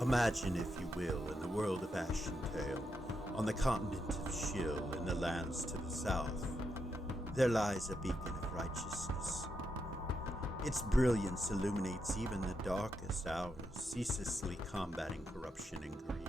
Imagine, if you will, in the world of Ashentale, on the continent of Shill, in the lands to the south, there lies a beacon of righteousness. Its brilliance illuminates even the darkest hours, ceaselessly combating corruption and greed.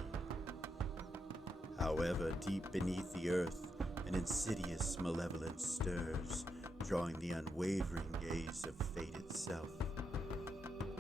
However, deep beneath the earth, an insidious malevolence stirs, drawing the unwavering gaze of fate itself.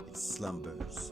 It slumbers,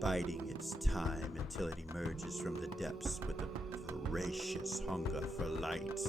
biding its time until it emerges from the depths with a voracious hunger for light.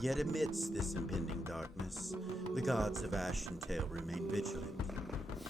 Yet amidst this impending darkness, the gods of Ashentale remain vigilant,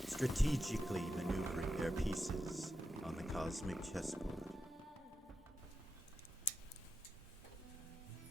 strategically maneuvering their pieces on the cosmic chessboard.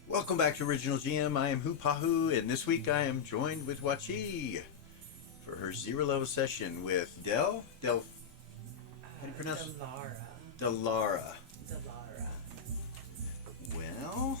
Welcome back to Original GM. I am Hupahu, and this week I am joined with Wachi for her zero level session with How do you pronounce it? Delara. Well,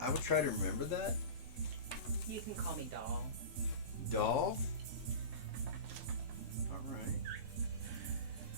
I would try to remember that. You can call me Doll. Doll? Alright.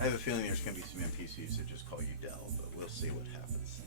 I have a feeling there's going to be some NPCs that just call you Dell, but we'll see what happens.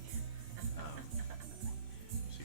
See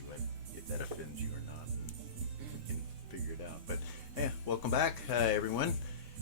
if that offends you or not. We can figure it out. But yeah, welcome back, everyone.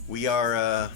We are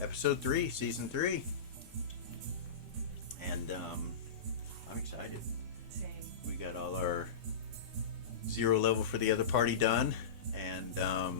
episode 3, season 3. And I'm excited. Same. We got all our zero level for the other party done, and now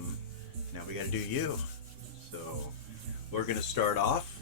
we got to do you. So we're going to start off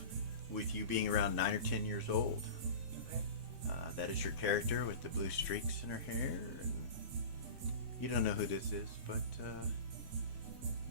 with you being around 9 or 10 years old. Okay. That is your character with the blue streaks in her hair. And you don't know who this is, but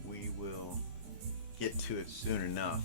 we will get to it soon enough.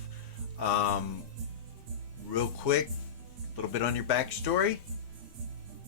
Real quick, a little bit on your backstory.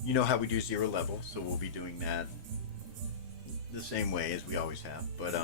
You know how we do zero level, so we'll be doing that the same way as we always have, but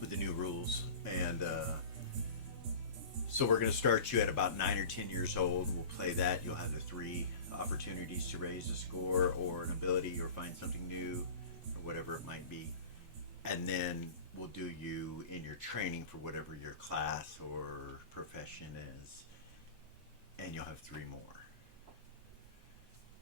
with the new rules. And so we're going to start you at about 9 or 10 years old. We'll play that. You'll have the 3 opportunities to raise a score or an ability or find something new or whatever it might be. And then we'll do you in your training for whatever your class or profession is. And you'll have 3 more.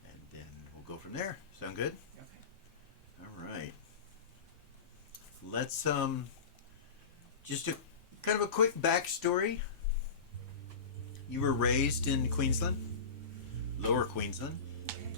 And then we'll go from there. Sound good? Okay. All right. Let's just a kind of a quick backstory. You were raised in Queensland, Lower Queensland. Okay.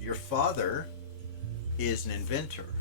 Your father is an inventor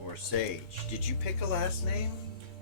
or sage. Did you pick a last name?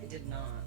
I did not.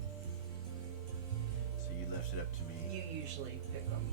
So you left it up to me. You usually pick them.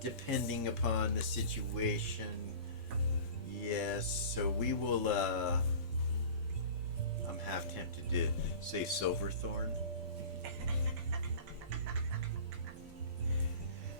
Depending upon the situation, yes. So we will. I'm half tempted to say Silverthorn,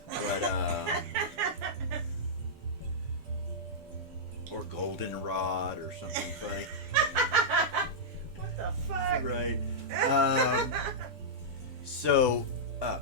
but or Goldenrod or something funny. What the fuck? Right. So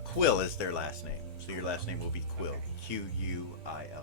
Quill is their last name. So your last name will be Quill. Okay. Q-U-I-L-L.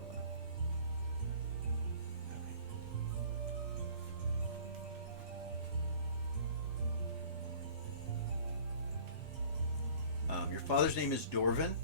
Your father's name is Dorvin.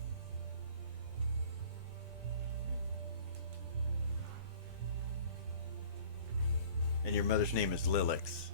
And your mother's name is Lilax.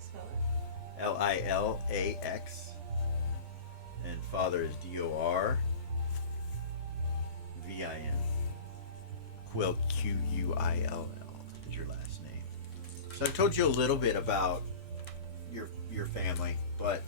Spell it. Lilax. And father is Dorvin. Quill, Quill is your last name. So I've told you a little bit about your family, but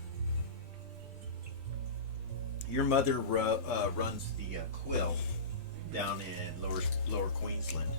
your mother runs the Quill down in Lower Queensland,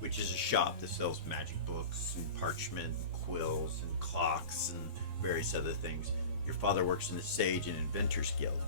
which is a shop that sells magic books and parchment, and quills and clocks and various other things. Your father works in the Sage and Inventors Guild,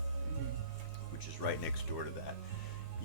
which is right next door to that.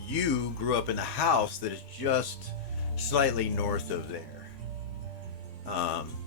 You grew up in the house that is just slightly north of there.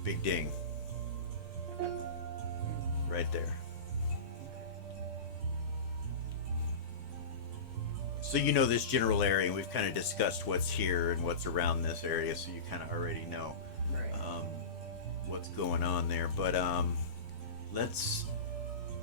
Big Ding. Right there. So you know this general area, and we've kind of discussed what's here and what's around this area, so you kind of already know. Right. what's going on there. But let's.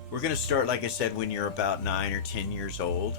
We're gonna start, like I said, when you're about 9 or 10 years old,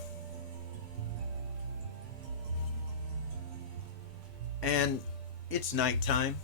and it's nighttime.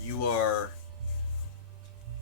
You are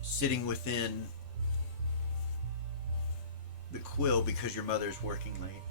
sitting within the quill because your mother's working late.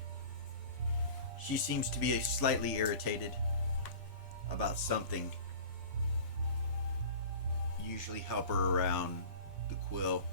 She seems to be slightly irritated about something. You usually help her around the quill,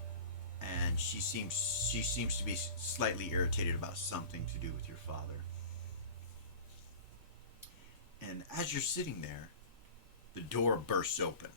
and she seems to be slightly irritated about something to do with your father. And as you're sitting there, the door bursts open,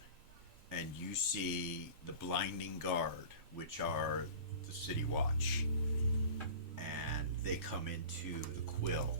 and you see the blinding guard, which are the city watch, and they come into the quill,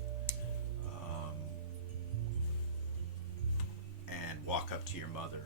and walk up to your mother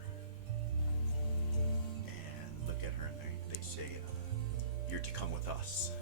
and look at her, and they say, "You're to come with us."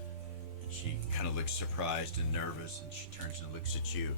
And she kind of looks surprised and nervous, and she turns and looks at you.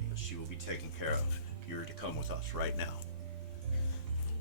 He goes, "She will be taken care of. You're to come with us right now."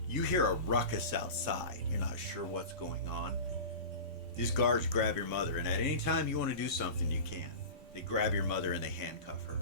You hear a ruckus outside. You're not sure what's going on. These guards grab your mother, and at any time you want to do something, you can. They grab your mother and they handcuff her,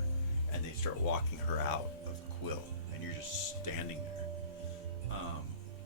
and they start walking her out of the quill, and you're just standing there.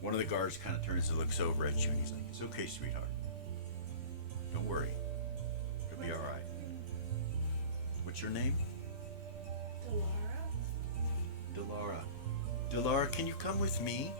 One of the guards kind of turns and looks over at you, and he's like, "It's okay, sweetheart. Don't worry. You'll be all right." What's your name? Delara? Delara, can you come with me?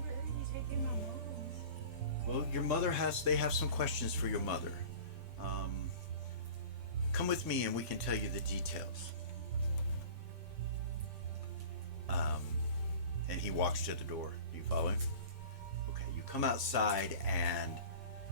Where are you taking my mom? Well, your mother they have some questions for your mother. Come with me and we can tell you the details. And he walks to the door. Do you follow him? Okay, you come outside and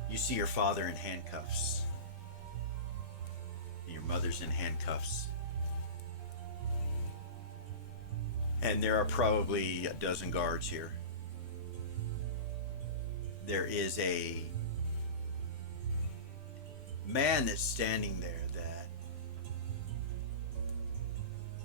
you see your father in handcuffs. Your mother's in handcuffs. And there are probably a dozen guards here. There is a man that's standing there, that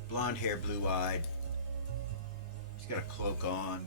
blonde hair, blue-eyed. He's got a cloak on.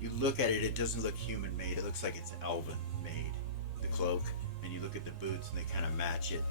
You look at it, it doesn't look human-made. It looks like it's elven-made, the cloak. And you look at the boots and they kind of match it.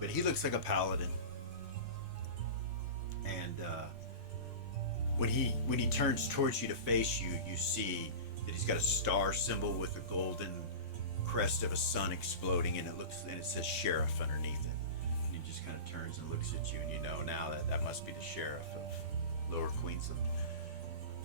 But he looks like a paladin. And when he turns towards you to face you, you see that he's got a star symbol with a golden crest of a sun exploding, and it says sheriff underneath it. And he just kind of turns and looks at you, and you know now that must be the sheriff of Lower Queensland.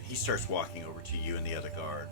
He starts walking over to you and the other guard,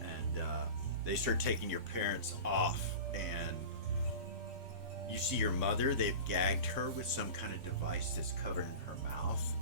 and they start taking your parents off, and you see your mother. They've gagged her with some kind of device that's covering her mouth.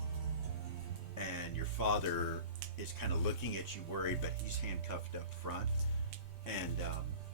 And your father is kind of looking at you worried, but he's handcuffed up front. And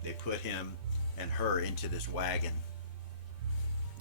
they put him and her into this wagon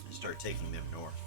and start taking them north.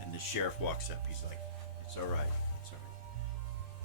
And the sheriff walks up. He's like, "It's all right. It's all right."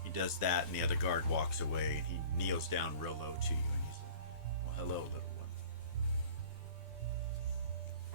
He does that, and the other guard walks away, and he kneels down real low to you, and he's like, "Well, hello, little one.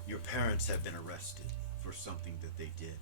Your parents have been arrested for something that they did.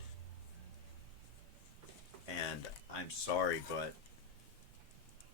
And I'm sorry, but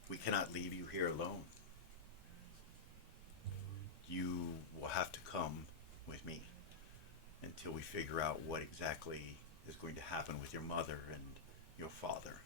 we cannot leave you here alone. You will have to come with me until we figure out what exactly is going to happen with your mother and your father.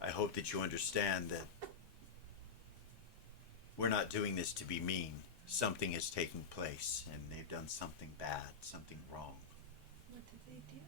I hope that you understand that we're not doing this to be mean. Something is taking place, and they've done something bad, something wrong." What did they do?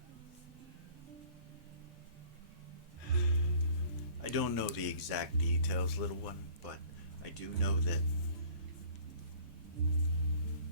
I don't know the exact details, little one, but I do know that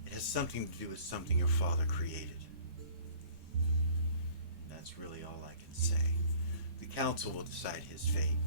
it has something to do with something your father created. That's really all I can say. The council will decide his fate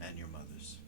and your mother's.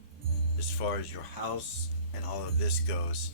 As far as your house and all of this goes,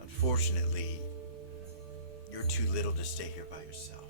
unfortunately, you're too little to stay here by yourself.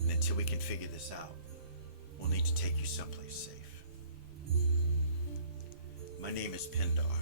And until we can figure this out, we'll need to take you someplace safe. My name is Pindar,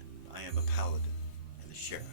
and I am a paladin and the sheriff.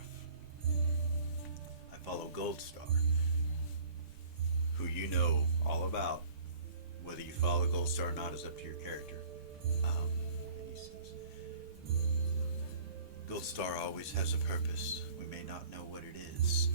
I follow Goldstar, who you know all about Whether you follow Gold Star or not is up to your character. And he says, Gold Star always has a purpose. We may not know what it is,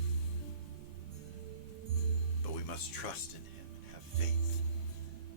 but we must trust in him and have faith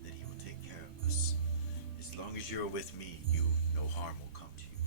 that he will take care of us. As long as you're with me, no harm will come to you.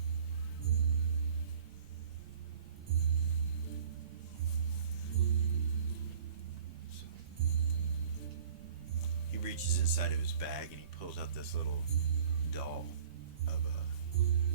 So, he reaches inside of his bag and he pulls out this little doll of a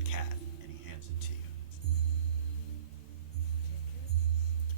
cat and he hands it to you.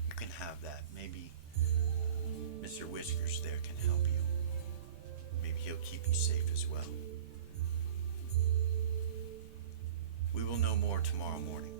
You can have that. Maybe Mr. Whiskers there can help you. Maybe he'll keep you safe as well. We will know more tomorrow morning.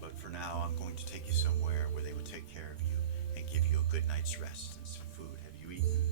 But for now, I'm going to take you somewhere where they will take care of you and give you a good night's rest and some food. Have you eaten?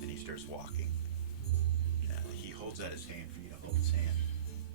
And he starts walking. Yeah, he holds out his hand for you to hold his hand.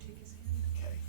Take his hand. Okay.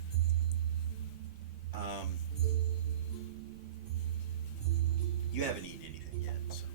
You haven't eaten anything yet, so.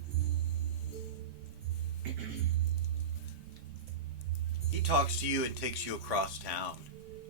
He talks to you and takes you across town.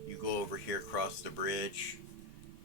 You go over here across the bridge.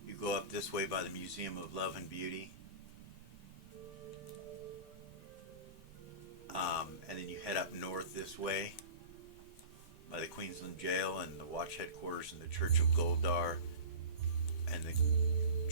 You go up this way by the Museum of Love and Beauty. And then you head up north this way by the Queensland Jail and the Watch Headquarters and the Church of Goldar and the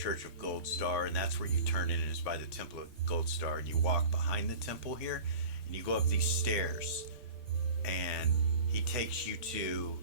Church of Gold Star, and that's where you turn in, and it's by the Temple of Gold Star, and you walk behind the temple here and you go up these stairs and he takes you to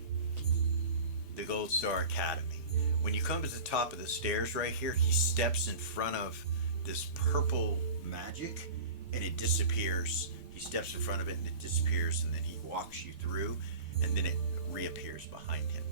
the Gold Star Academy. When you come to the top of the stairs right here, he steps in front of this purple magic and it disappears. He steps in front of it and it disappears, and then he walks you through and then it reappears behind him.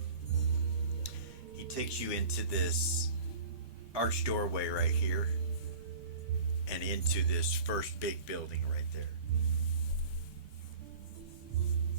He takes you into this arched doorway right here and into this first big building right there.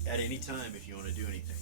At any time, if you want to do anything.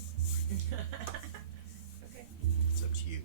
Okay. It's up to you.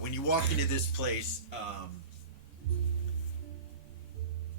When you walk into this place,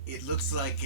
it looks like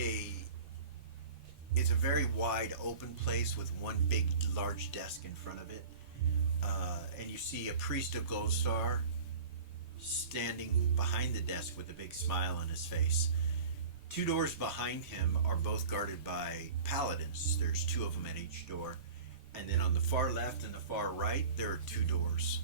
it's a very wide open place with one big large desk in front of it. And you see a priest of Gold Star standing behind the desk with a big smile on his face. Two doors behind him are both guarded by paladins. There's two of them at each door. And then on the far left and the far right, there are two doors.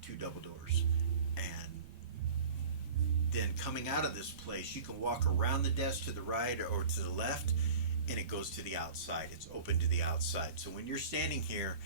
Two double doors. And then coming out of this place, you can walk around the desk to the right or to the left, and it goes to the outside. It's open to the outside. So when you're standing here,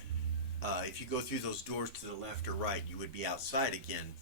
if you go through those doors to the left or right, you would be outside again,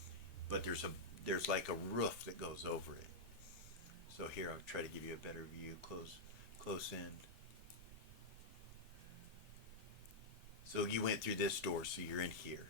but there's like a roof that goes over it. So here, I'll try to give you a better view, close in. So you went through this door, so you're in here.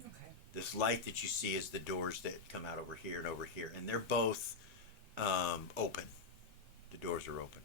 Okay. This light that you see is the doors that come out over here and over here, and they're both open. The doors are open.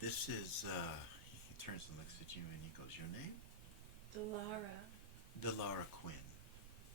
This is, he turns and looks at you and he goes, your name? Delara. Delara Quinn.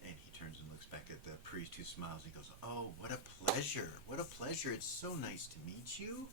And he turns and looks back at the priest who smiles. He goes, oh, what a pleasure. What a pleasure. It's so nice to meet you.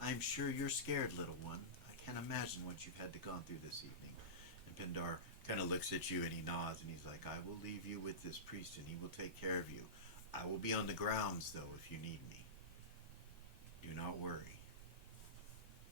I'm sure you're scared, little one. I can't imagine what you've had to gone through this evening. And Pindar kind of looks at you and he nods and he's like, I will leave you with this priest and he will take care of you. I will be on the grounds, though, if you need me. Do not worry.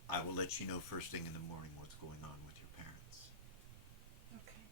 I will let you know first thing in the morning what's going on with your parents. Okay.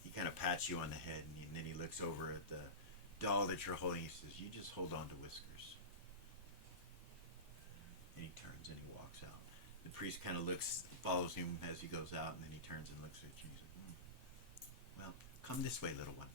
He kind of pats you on the head and then he looks over at the doll that you're holding. He says, you just hold on to Whiskers. And he turns and he walks out. The priest kind of follows him as he goes out, and then he turns and looks at you. He's like, well, come this way, little one.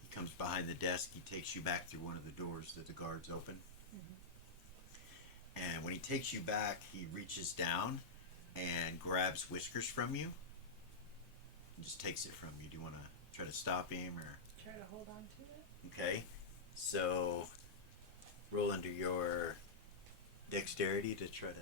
He comes behind the desk. He takes you back through one of the doors that the guards open. Mm-hmm. And when he takes you back, he reaches down and grabs Whiskers from you. And just takes it from you. Do you want to try to stop him or? Try to hold on to it. Okay. So roll under your dexterity to try to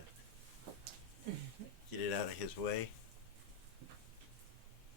get it out of his way.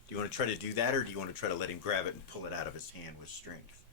Do you want to try to do that, or do you want to try to let him grab it and pull it out of his hand with strength?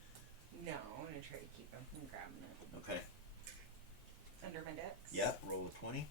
No, I'm gonna try to keep him from grabbing it. Okay. Under my dex? Yep, roll a 20.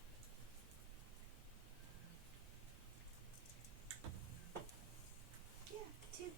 Yeah, 2.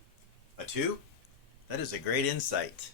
A 2? That is a great insight.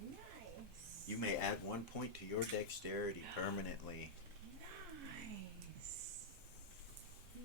Nice. You may add 1 point to your dexterity permanently. Nice.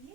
Yay.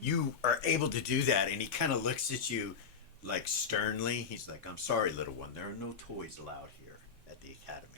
You are able to do that, and he kind of looks at you like sternly. He's like, I'm sorry, little one. There are no toys allowed here at the academy.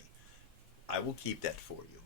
I will keep that for you.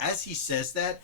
As he says that,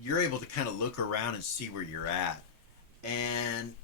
you're able to kind of look around and see where you're at. And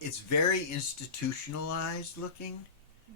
it's very institutionalized looking.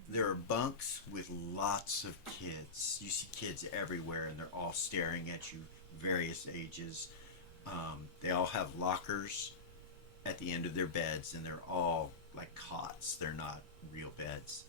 There are bunks with lots of kids. You see kids everywhere, and they're all staring at you, various ages. They all have lockers at the end of their beds, and they're all like cots. They're not real beds.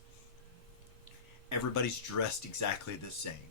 Everybody's dressed exactly the same.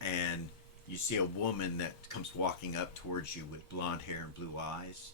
And you see a woman that comes walking up towards you with blonde hair and blue eyes.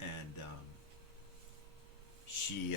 And she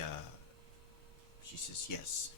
says, yes.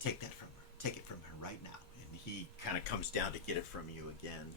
Take that from her. Take it from her right now. And he kind of comes down to get it from you again.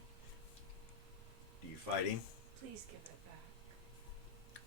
Do you fight him? Please give it back.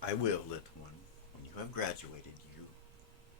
I will, little one. When you have graduated, you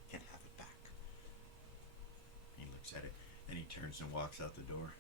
can have it back. He looks at it, and he turns and walks out the door.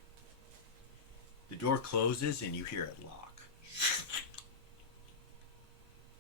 The door closes, and you hear it lock.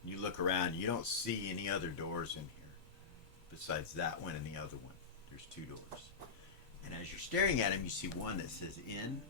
You look around, you don't see any other doors in here besides that one and the other one. There's 2 doors. And as you're staring at him, you see one that says in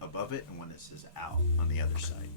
above it and one that says out on the other side.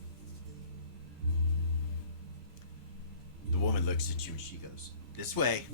The woman looks at you and she goes, this way.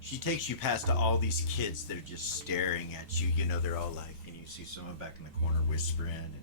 She takes you past all these kids that are just staring at you. You know, they're all like, and you see someone back in the corner whispering, and it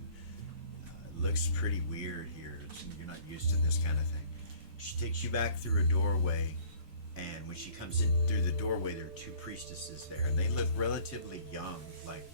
looks pretty weird here. You're not used to this kind of thing. She takes you back through a doorway, and when she comes in through the doorway, there are 2 priestesses there, and they look relatively young, like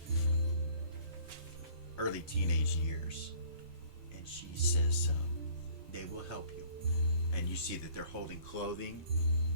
early teenage years. And she says, they will help you. And you see that they're holding clothing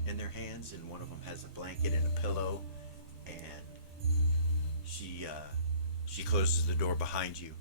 in their hands, and one of them has a blanket and a pillow, and she closes the door behind you,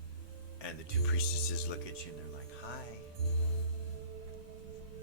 and the 2 priestesses look at you and they're like, hi.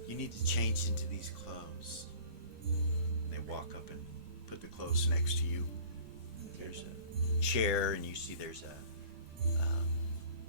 You need to change into these clothes. And they walk up and put the clothes next to you. There's a chair, and you see there's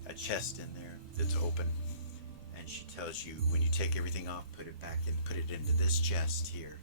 a chest in there that's open. And she tells you, when you take everything off, put it back and put it into this chest here.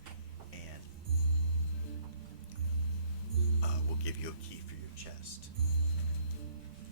And we'll give you a key for your chest.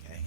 Okay?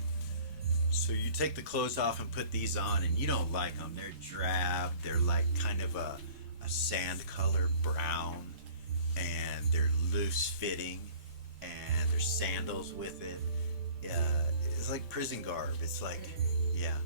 So you take the clothes off and put these on, and you don't like them. They're drab. They're like kind of a sand color brown, and they're loose fitting, and there's sandals with it. It's like prison garb. It's like, yeah.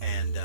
And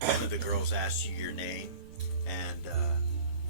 one of the girls asks you your name and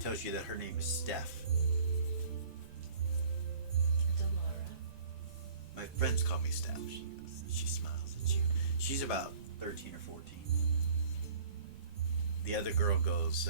tells you that her name is Steph. Delora. My friends call me Steph. She smiles at you. She's about 13 or 14. The other girl goes,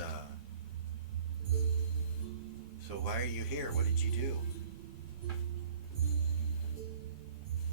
so why are you here? What did you do?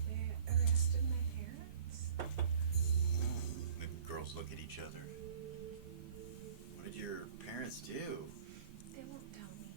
They arrested my parents. The girls look at each other. What did your parents do? They won't tell me.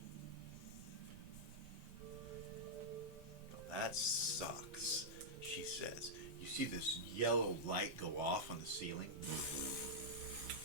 Well, that sucks, she says. You see this yellow light go off on the ceiling.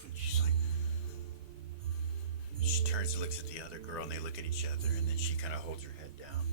And she's like, she turns and looks at the other girl, and they look at each other, and then she kind of holds her head down.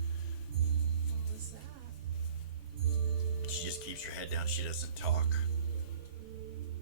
What was that? She just keeps her head down. She doesn't talk.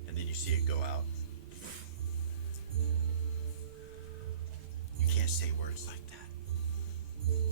And then you see it go out. You can't say words like that.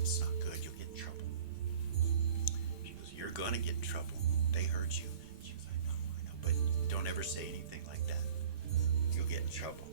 It's not good. You'll get in trouble. She goes, you're gonna get in trouble. They heard you. She was like, I know, but don't ever say anything like that. You'll get in trouble.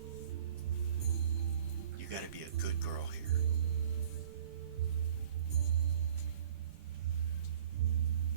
You gotta be a good girl here.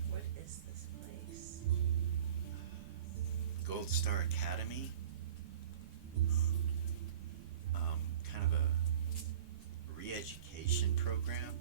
What is this place? Gold Star Academy, kind of a re-education program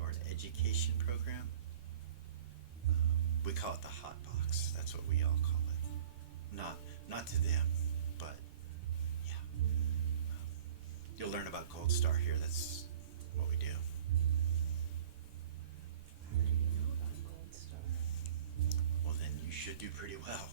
or an education program. We call it the hot box. That's what we all call it. Not to them, but yeah. You'll learn about Gold Star here. That's what we do. How do you know about Gold Star? Well, then you should do pretty well.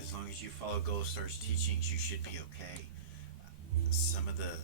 As long as you follow Gold Star's teachings, you should be okay. Some of the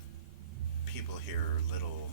people here are a little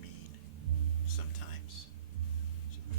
mean sometimes.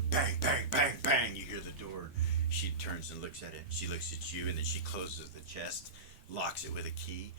Bang, bang, bang, bang. You hear the door. She turns and looks at it. She looks at you, and then she closes the chest, locks it with a key,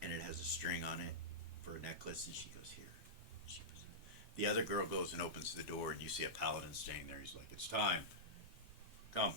and it has a string on it for a necklace, and she goes, here. The other girl goes and opens the door, and you see a paladin standing there. He's like, it's time. Come.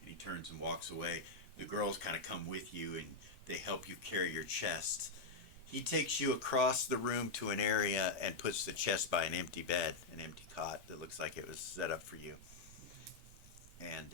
And he turns and walks away. The girls kind of come with you, and they help you carry your chest. He takes you across the room to an area and puts the chest by an empty bed, an empty cot that looks like it was set up for you. And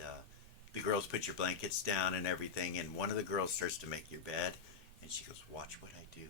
the girls put your blankets down and everything, and one of the girls starts to make your bed, and she goes, watch what I do.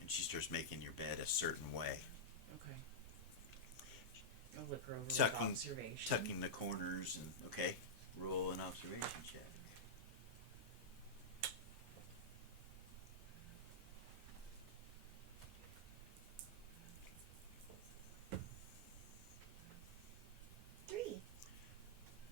And she starts making your bed a certain way. Okay. I'll look her over with observation. Tucking the corners, and okay, roll an observation check.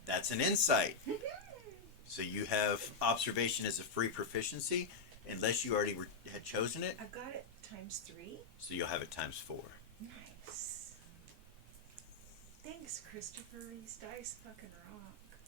That's an insight. So you have observation as a free proficiency, unless you already had chosen it. I've got it ×3. So you'll have it ×4. Nice. Thanks, Christopher. These dice fucking rock.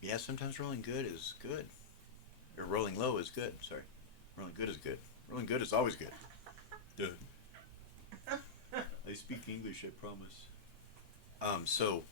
Yeah, sometimes rolling good is good. Or rolling low is good. Sorry. Rolling good is good. Rolling good is always good. Duh. I speak English, I promise. So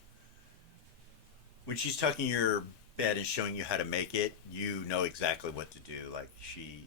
when she's tucking your bed and showing you how to make it, you know exactly what to do. Like you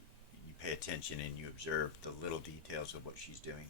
pay attention and you observe the little details of what she's doing.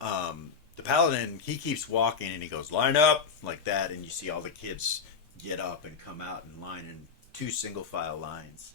The paladin, he keeps walking and he goes, line up, like that, and you see all the kids get up and come out in line in 2 single file lines.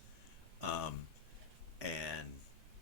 And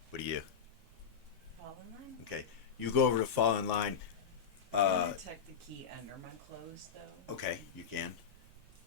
what do you? Fall in line? Okay, you go over to fall in line. Can I tuck the key under my clothes, though? Okay, you can.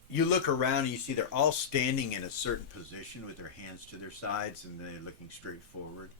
You look around and you see they're all standing in a certain position with their hands to their sides and they're looking straight forward.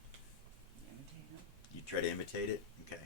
Imitate them. You try to imitate it? Okay.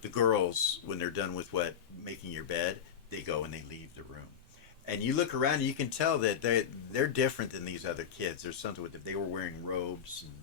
The girls, when they're done with making your bed, they go and they leave the room. And you look around and you can tell that they're different than these other kids. There's something with them. They were wearing robes and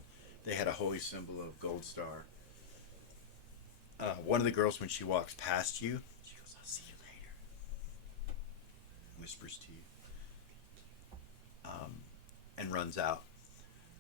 they had a holy symbol of Gold Star. One of the girls, when she walks past you, she goes, I'll see you later. Whispers to you. And runs out.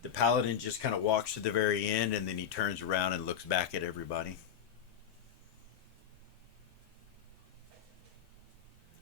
The paladin just kind of walks to the very end and then he turns around and looks back at everybody.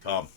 Come.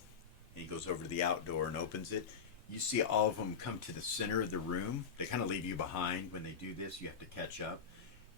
And he goes over to the outdoor and opens it. You see all of them come to the center of the room. They kind of leave you behind. When they do this, you have to catch up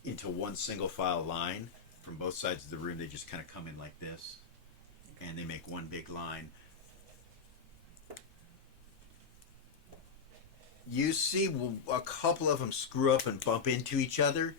into one single file line from both sides of the room. They just kind of come in like this, and they make one big line. You see a couple of them screw up and bump into each other,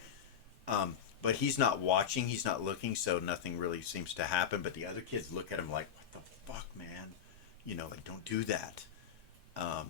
but he's not watching. He's not looking, so nothing really seems to happen. But the other kids look at him like, what the fuck, man? You know, like, don't do that. A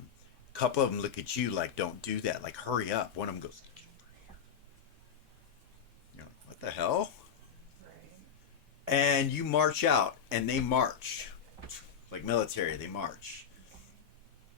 couple of them look at you like, don't do that. Like, hurry up. One of them goes, get over here. You're like, what the hell? Right. And you march out, and they march. Like military, they march.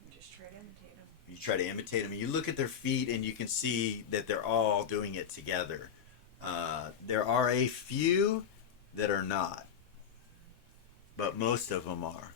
You just try to imitate them. You try to imitate them. You look at their feet, and you can see that they're all doing it together. There are a few that are not, but most of them are.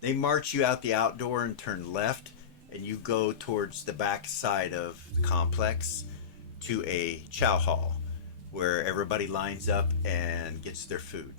They march you out the outdoor and turn left, and you go towards the back side of the complex to a chow hall where everybody lines up and gets their food.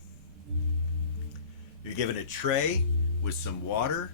You're given a tray with some water,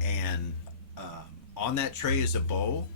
and on that tray is a bowl,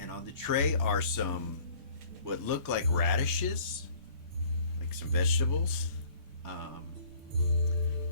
And on the tray are some what look like radishes, like some vegetables, um,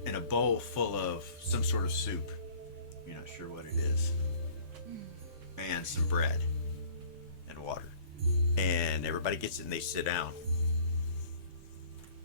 and a bowl full of some sort of soup. You're not sure what it is. And some bread and water. And everybody gets it and they sit down.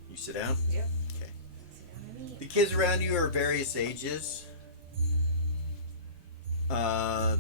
You sit down? Yep. Okay. Sit down and eat. The kids around you are various ages.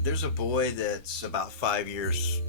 There's a boy that's about 5 years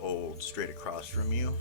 old, straight across from you.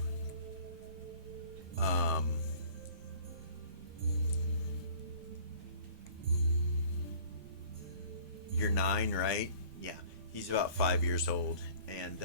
You're 9, right? Yeah. He's about 5 years old, and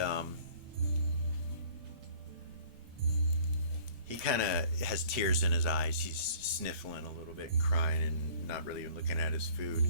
he kind of has tears in his eyes. He's sniffling a little bit and crying and not really looking at his food.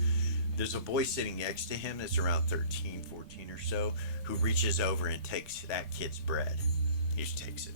There's a boy sitting next to him that's around 13, 14 or so, who reaches over and takes that kid's bread. He just takes it.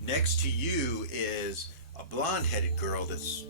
Next to you is a blonde-headed girl that's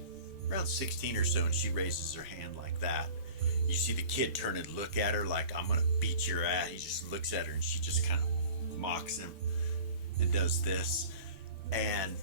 around 16 or so, and she raises her hand like that. You see the kid turn and look at her like, I'm gonna beat your ass. He just looks at her and she just kind of mocks him and does this. And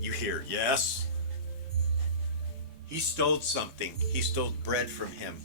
you hear, yes? He stole something. He stole bread from him.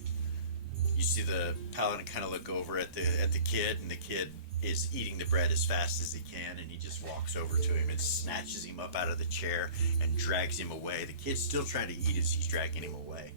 You see the paladin kind of look over at the kid, and the kid is eating the bread as fast as he can, and he just walks over to him and snatches him up out of the chair and drags him away. The kid's still trying to eat as he's dragging him away.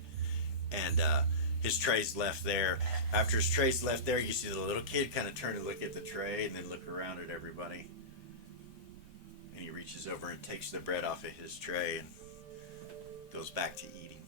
And his tray's left there. After his tray's left there, you see the little kid kind of turn to look at the tray and then look around at everybody. And he reaches over and takes the bread off of his tray and goes back to eating.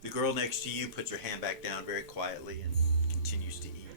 The girl next to you puts her hand back down very quietly and continues to eat.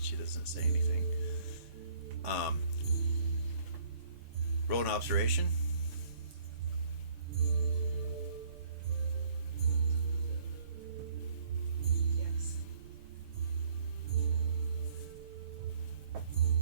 She doesn't say anything. Roll an observation. Yes.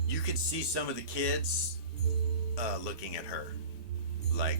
You can see some of the kids looking at her, like,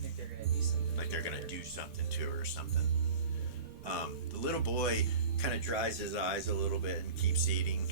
Think they're gonna do something. like they're gonna do something to her or something. The little boy kind of dries his eyes a little bit and keeps eating,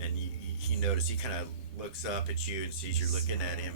and you notice he kind of looks up at you and sees you're looking at him.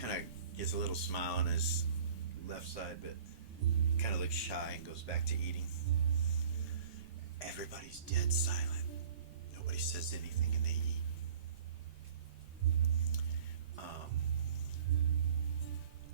Kind of gives a little smile on his left side, but kind of looks shy and goes back to eating. Everybody's dead silent. Nobody says anything, and they eat.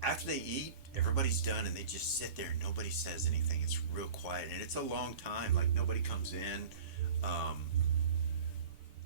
After they eat, everybody's done, and they just sit there. Nobody says anything. It's real quiet, and it's a long time. Like, nobody comes in.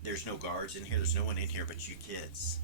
There's no guards in here. There's no one in here but you kids.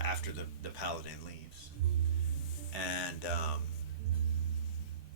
After the paladin leaves, and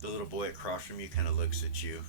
the little boy across from you kind of looks at you.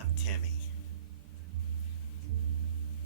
I'm Timmy.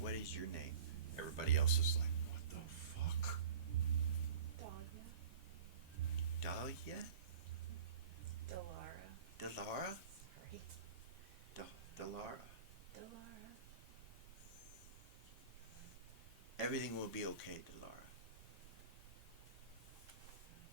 What is your name? Everybody else is like, what the fuck? Dahlia. Dahlia? Delara. Delara? Sorry. Delara. Delara. Everything will be okay, Delara.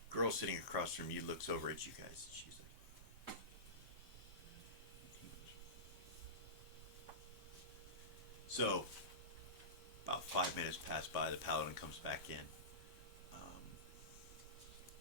Girl sitting across from you looks over at you guys. She's like, so, about 5 minutes pass by, the paladin comes back in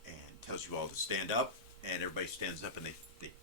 and tells you all to stand up, and everybody stands up, and they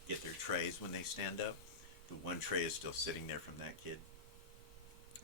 get their trays when they stand up. The one tray is still sitting there from that kid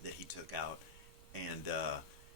that he took out, and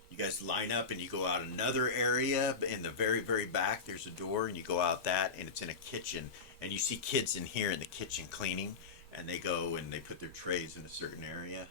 you guys line up, and you go out another area. In the very, very back, there's a door, and you go out that, and it's in a kitchen, and you see kids in here in the kitchen cleaning, and they go and they put their trays in a certain area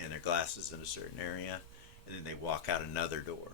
and their glasses in a certain area, and then they walk out another door,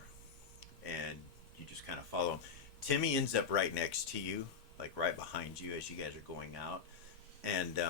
and you just kind of follow them. Timmy ends up right next to you, like right behind you as you guys are going out, and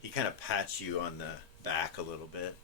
he kind of pats you on the back a little bit.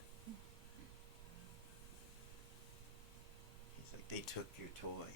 He's like, they took your toy.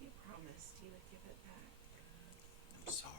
You promised you would give it back. I'm sorry.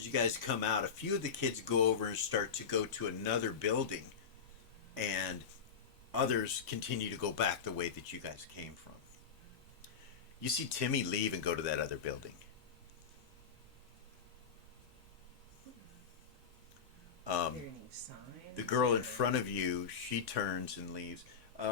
As you guys come out, a few of the kids go over and start to go to another building, and others continue to go back the way that you guys came from. You see Timmy leave and go to that other building. Any signs? The girl in front of you, she turns and leaves.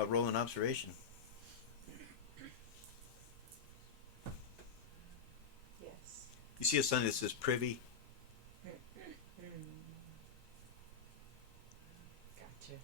Roll an observation. Yes. You see a sign that says privy. Gotcha.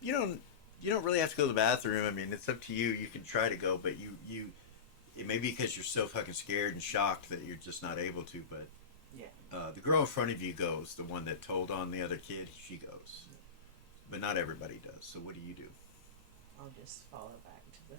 You don't really have to go to the bathroom. I mean, it's up to you. You can try to go, but it may be because you're so fucking scared and shocked that you're just not able to. But Yeah. the girl in front of you goes. The one that told on the other kid, she goes. But not everybody does. So what do you do? I'll just follow back to the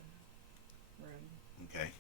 room. Okay.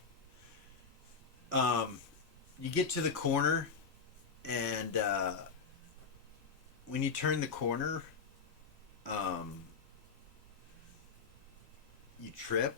You get to the corner, and when you turn the corner, you trip,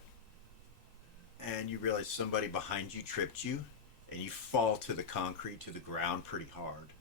and you realize somebody behind you tripped you, and you fall to the concrete, to the ground pretty hard.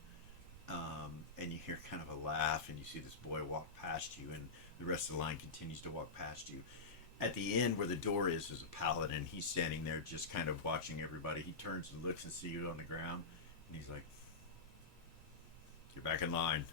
And you hear kind of a laugh, and you see this boy walk past you, and the rest of the line continues to walk past you. At the end where the door is a paladin. He's standing there just kind of watching everybody. He turns and looks and sees you on the ground, and he's like, "You're back in line."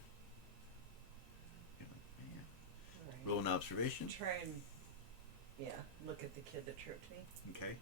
You're like, "Man." Right. Roll an observation. Try and, look at the kid that tripped me. Okay.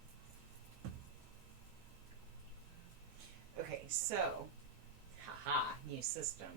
Okay, so, new system.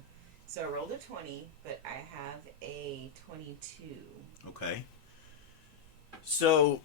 So I rolled a 20, but I have a 22. Okay. So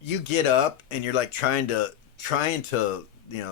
you get up and you're like trying to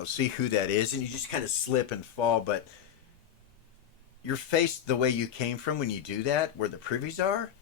see who that is, and you just kind of slip and fall, but you're faced the way you came from when you do that, where the privies are,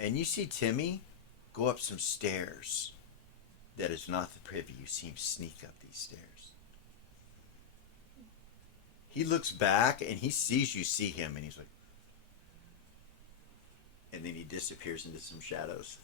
and you see Timmy go up some stairs. That is not the privy. You see him sneak up these stairs. He looks back and he sees you see him, and he's like, and then he disappears into some shadows.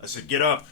I said, "Get up."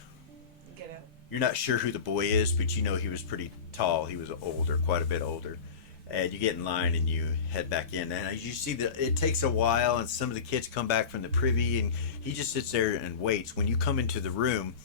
Get up. You're not sure who the boy is, but you know he was pretty tall. He was older, quite a bit older. And you get in line and you head back in. And as you see, it takes a while, and some of the kids come back from the privy, and he just sits there and waits. When you come into the room,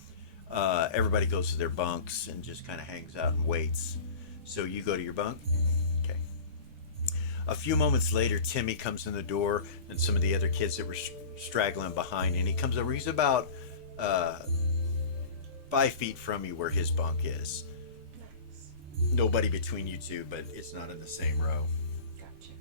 everybody goes to their bunks and just kind of hangs out and waits. So you go to your bunk? Okay. A few moments later, Timmy comes in the door, and some of the other kids that were straggling behind, and he comes over. He's about 5 feet from you where his bunk is. Nice. Nobody between you two, but it's not in the same row. Gotcha.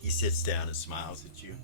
He sits down and smiles at you.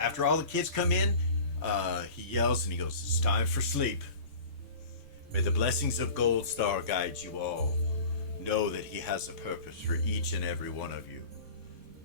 After all the kids come in, he yells and he goes, "It's time for sleep. May the blessings of Gold Star guide you all. Know that he has a purpose for each and every one of you.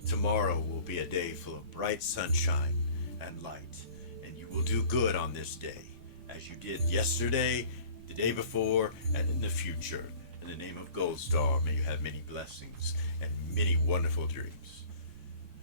Tomorrow will be a day full of bright sunshine and light, and you will do good on this day, as you did yesterday, the day before, and in the future. In the name of Gold Star, may you have many blessings and many wonderful dreams."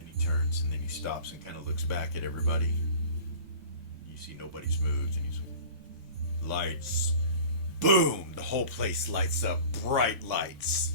And he turns and then he stops and kind of looks back at everybody. You see nobody's moved, and he's like, "Lights." Boom! The whole place lights up. Bright lights.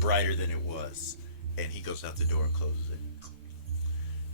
Brighter than it was. And he goes out the door and closes it.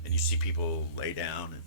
And you see people lay down. And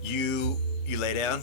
you lay down.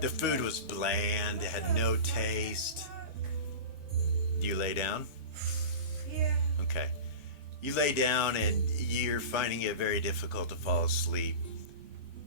The food was bland. It had no taste. Do you lay down? Yeah. Okay. You lay down and you're finding it very difficult to fall asleep.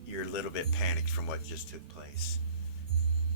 You're a little bit panicked from what just took place.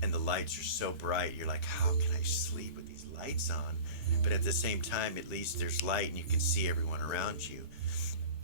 And the lights are so bright, you're like, how can I sleep with these lights on? But at the same time, at least there's light and you can see everyone around you.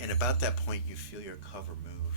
And about that point, you feel your cover move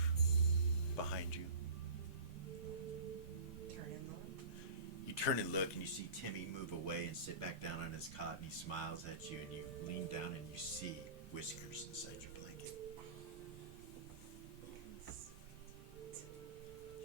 behind you. Turn and look. You turn and look and you see Timmy move away and sit back down on his cot, and he smiles at you, and you lean down and you see whiskers inside your blanket.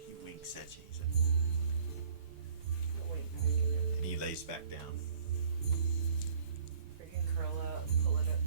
He winks at you. He's like, Wait back in it. and he lays back down. Freaking curl up and pull it up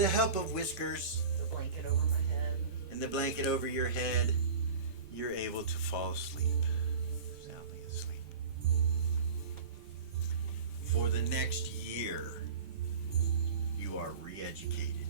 the help of whiskers The blanket over my head. and the blanket over your head, you're able to fall asleep, soundly asleep. For the next year, you are re-educated.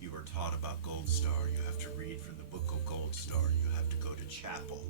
You are taught about Gold Star. You have to read from the book of Gold Star. You have to go to chapel.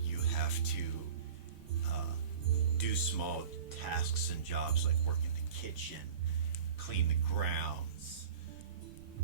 You have to do small tasks and jobs like work in the kitchen, clean the grounds.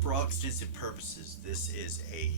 For all extensive purposes, this is a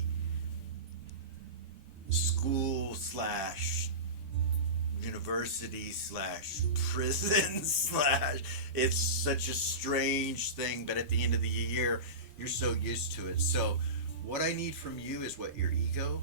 school slash university slash prison slash. It's such a strange thing, but at the end of the year, you're so used to it. So what I need from you is what's your ego?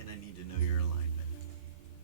And I need to know your alignment.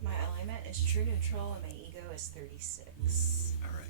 My alignment is true neutral and my ego is 36. All right.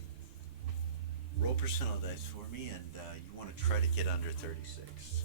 Roll percentile dice for me, and you want to try to get under 36.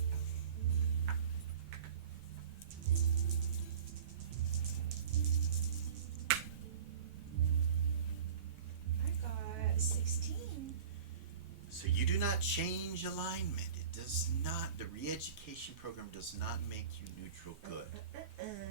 I got 16. So you do not change alignment. It does not. The re-education program does not make you neutral good.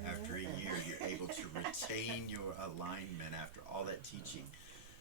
After a year, you're able to retain your alignment after all that teaching.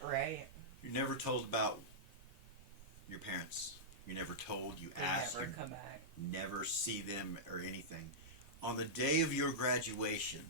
Right. You're never told about your parents. You're never told. You They ask. never You come back. never see them or anything. On the day of your graduation,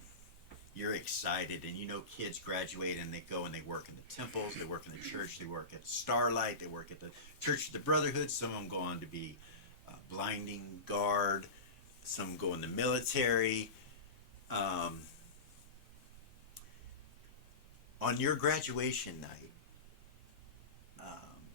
you're excited, and you know kids graduate and they go and they work in the temples, they work in the church, they work at Starlight, they work at the Church of the Brotherhood. Some of them go on to be blinding guard. Some go in the military. On your graduation night,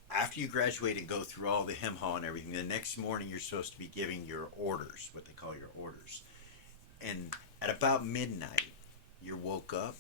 after you graduate and go through all the hem haw and everything, the next morning you're supposed to be giving your orders, what they call your orders. And at about midnight, you're woke up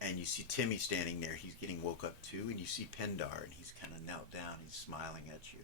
and you see Timmy standing there. He's getting woke up too. And you see Pendar, and he's kind of knelt down. He's smiling at you.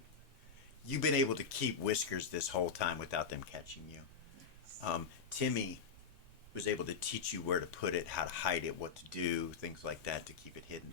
You've been able to keep whiskers this whole time without them catching you. Timmy was able to teach you where to put it, how to hide it, what to do, things like that to keep it hidden.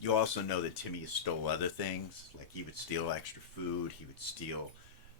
You also know that Timmy stole other things, like he would steal extra food, he would steal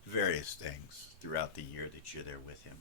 various things throughout the year that you're there with him.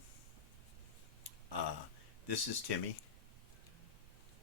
This is Timmy.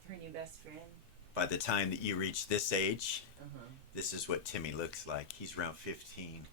Her new best friend. By the time that you reach this age, Uh-huh. this is what Timmy looks like. He's around 15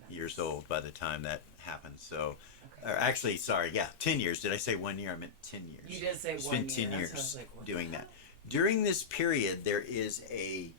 Nice. years old by the time that happened. So, Okay. or actually, sorry, yeah, 10 years. Did I say 1 year? I meant 10 years. You did say It's 1 been year. 10 That's why I years was like, what doing the that. During this period, there is a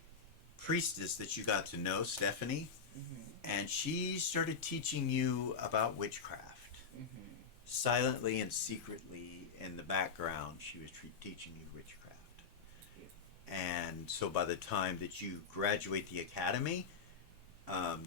priestess that you got to know, Stephanie, and she started teaching you about witchcraft. Silently and secretly in the background, she was teaching you witchcraft. And so by the time that you graduate the academy,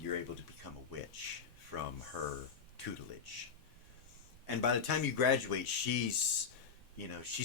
you're able to become a witch from her tutelage. And by the time you graduate, she's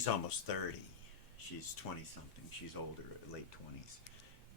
almost 30. She's 20 something. She's older, late 20s.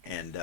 And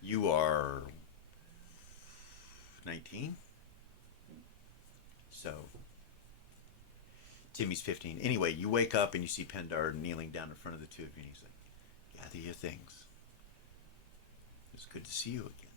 you are 19. So Timmy's 15. Anyway, you wake up and you see Pendar kneeling down in front of the two of you, and he's like, gather your things. It's good to see you again.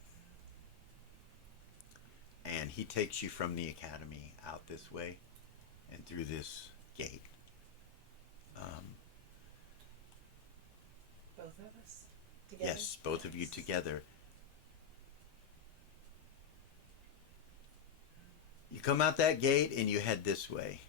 And he takes you from the academy out this way and through this gate. Both of us together? Yes, both of you together. You come out that gate and you head this way.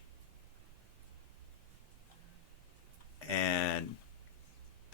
And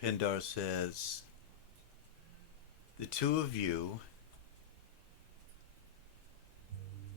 Pendar says, the two of you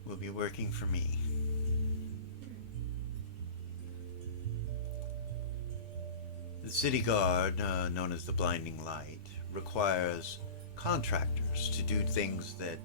will be working for me. The city guard, known as the Blinding Light, requires contractors to do things that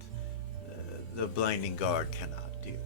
the Blinding Guard cannot do.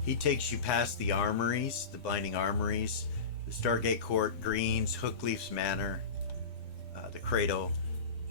He takes you past the armories, the Blinding Armories, the Stargate Court, Greens, Hookleaf's Manor, the Cradle,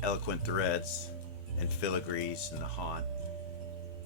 Eloquent Threads, and Filigrees and the Haunt,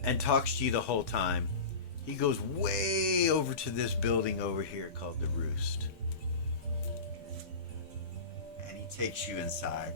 and talks to you the whole time. He goes way over to this building over here called the Roost. takes you inside.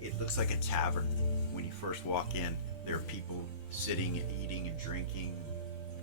It looks like a tavern. When you first walk in, there are people sitting and eating and drinking.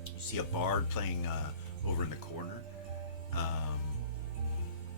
You see a bard playing over in the corner, um,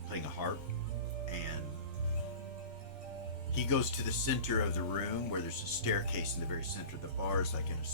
playing a harp, and he goes to the center of the room where there's a staircase in the very center. The bar is like in a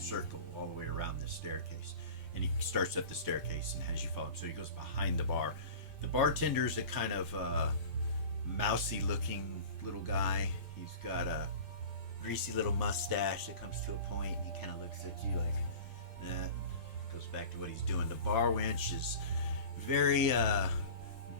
circle all the way around this staircase. And he starts up the staircase and has you follow him. So he goes behind the bar. The bartender's a kind of mousy looking little guy. He's got a greasy little mustache that comes to a point, and he kind of looks at you like that. Goes back to what he's doing. The bar wench is very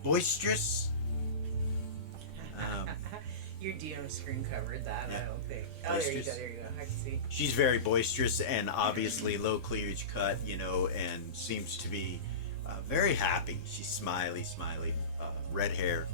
boisterous. Your DM screen covered that, Yeah. I don't think. Oh, there you Boisterous. go, there you go. I can see. She's very boisterous and obviously low cleavage cut, you know, and seems to be very happy. She's smiley, red hair.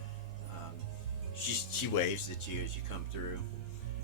She waves at you as you come through.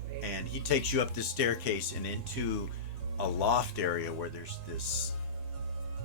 Wait. And he takes you up the staircase and into a loft area where there's this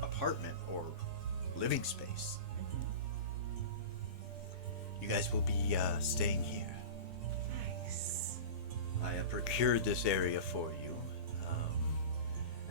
apartment or living space. You guys will be staying here. Nice. I have procured this area for you,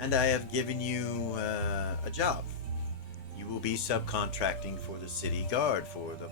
and I have given you a job. You will be subcontracting for the city guard, for the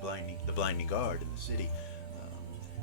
blinding guard in the city.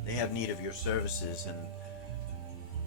They have need of your services, and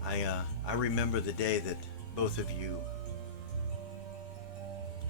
I remember the day that both of you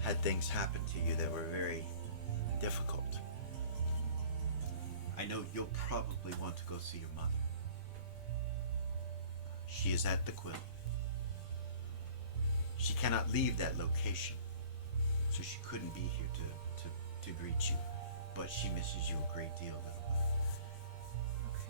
had things happen to you that were very difficult. I know you'll probably want to go see your mother. She is at the quill. She cannot leave that location, so she couldn't be here to greet you. But she misses you a great deal, little one. Okay.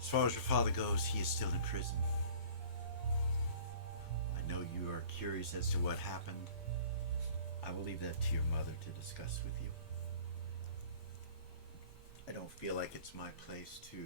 As far as your father goes, he is still in prison. I know you are curious as to what happened. I will leave that to your mother to discuss with you. I don't feel like it's my place to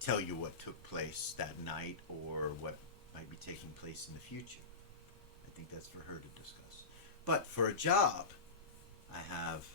tell you what took place that night or what might be taking place in the future. I think that's for her to discuss. But for a job, I have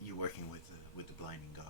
you working with the blinding guard.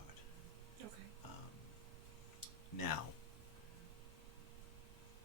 Okay. Now,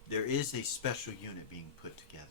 there is a special unit being put together.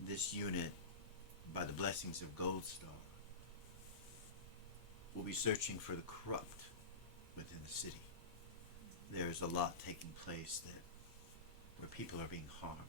This unit, by the blessings of Goldstar, will be searching for the corrupt within the city. There is a lot taking place where people are being harmed.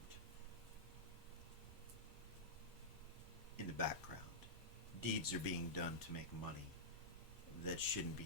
In the background, deeds are being done to make money that shouldn't be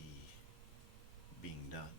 being done.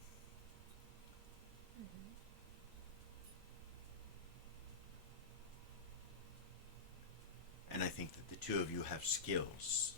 And I think that the two of you have skills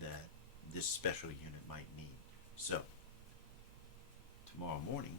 that this special unit might need. So, tomorrow morning,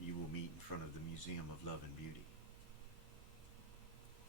you will meet in front of the Museum of Love and Beauty.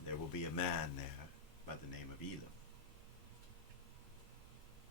There will be a man there by the name of Elam.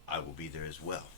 I will be there as well.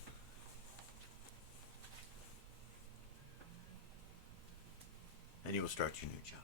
And you will start your new job.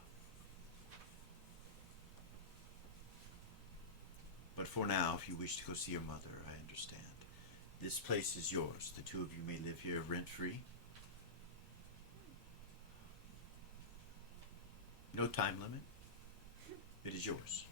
But for now, if you wish to go see your mother, I understand. This place is yours. The two of you may live here rent-free. No time limit. It is yours.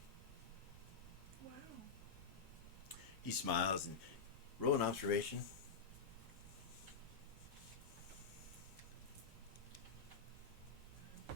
Wow. He smiles and roll an observation. A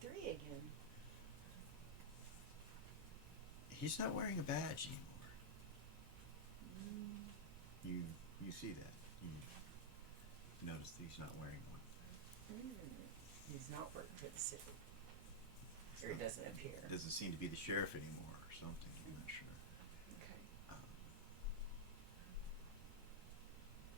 3 again. He's not wearing a badge anymore. You see that. You notice that he's not wearing one. He's not working for the city. Or it doesn't appear. Doesn't seem to be the sheriff anymore or something. I'm not sure. Okay.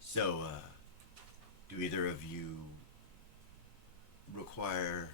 So, do either of you require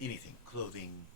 anything? Clothing?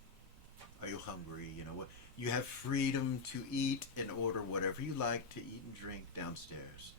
Are you hungry? You know what? You have freedom to eat and order whatever you like to eat and drink downstairs.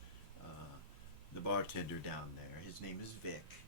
The bartender down there, his name is Vic,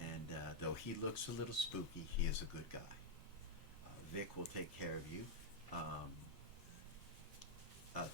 and though he looks a little spooky, he is a good guy. Vic will take care of you, Um,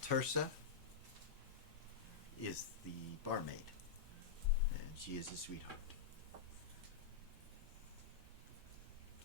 Tersa is the barmaid, and she is a sweetheart.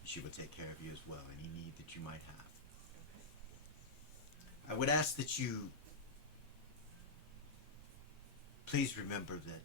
She will take care of you as well, any need that you might have. I would ask that you please remember that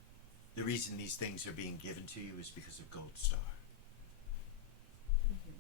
the reason these things are being given to you is because of Gold Star. Mm-hmm.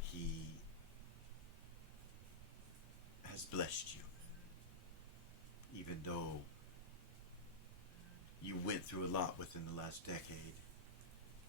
He has blessed you. Even though you went through a lot within the last decade,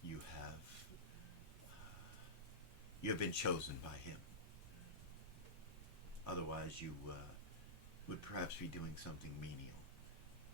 you have been chosen by him. Otherwise, you would perhaps be doing something menial.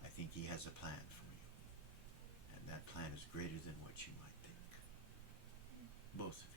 I think he has a plan for you, and that plan is greater than what you might think. Both of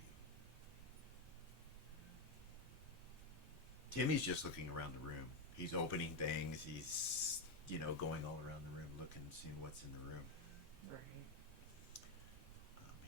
you. Timmy's just looking around the room. He's opening things. He's, going all around the room, looking, seeing what's in the room. Right.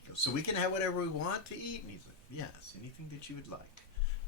He goes, so we can have whatever we want to eat? And he's like, yes, anything that you would like.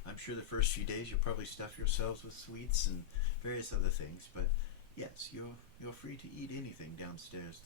I'm sure the first few days you'll probably stuff yourselves with sweets and various other things, but yes, you're free to eat anything downstairs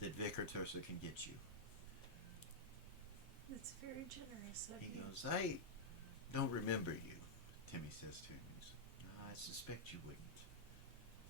that Vic or Tersa can get you. That's very generous of He you. goes, I don't remember you, Timmy says to him. He's like, no, I suspect you wouldn't.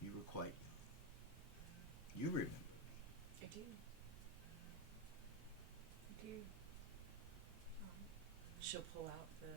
You were quite young. You remember me. I do. I do. She'll pull out the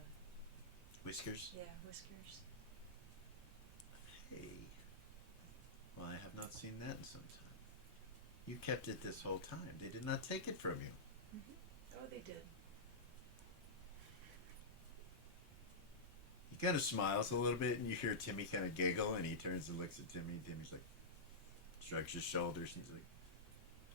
Whiskers? whiskers. Hey. Well, I have not seen that in some time. You kept it this whole time. They did not take it from you. Mm-hmm. Oh, they did. He kind of smiles a little bit, and you hear Timmy kind of giggle, and he turns and looks at Timmy, and Timmy's like, shrugs his shoulders, and he's like,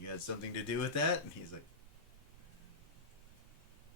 you had something to do with that? And he's like,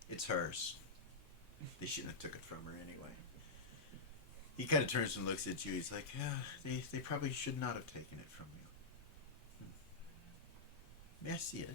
it's hers. They shouldn't have took it from her anyway. He kind of turns and looks at you. He's like, yeah, they probably should not have taken it from you. May I see it? You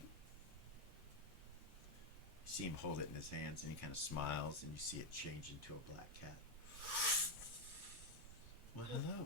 see him hold it in his hands, and he kind of smiles, and you see it change into a black cat. Well, hello.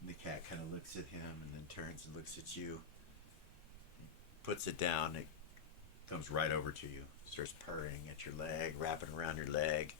And the cat kind of looks at him and then turns and looks at you. He puts it down. It comes right over to you. Starts purring at your leg, wrapping around your leg.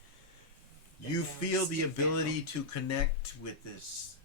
You feel the ability to connect with this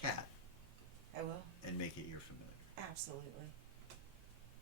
cat I will. and make it your familiar. Absolutely.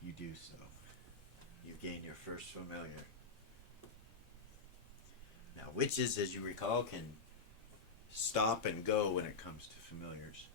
You do so. You gain your first familiar. Now, witches, as you recall, can stop and go when it comes to familiars.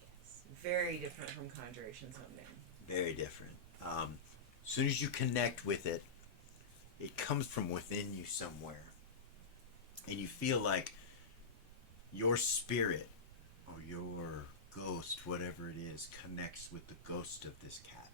Yes. Very different from conjurations on men. Very different. As soon as you connect with it, it comes from within you somewhere. And you feel like your spirit or your ghost, whatever it is, connects with the ghost of this cat.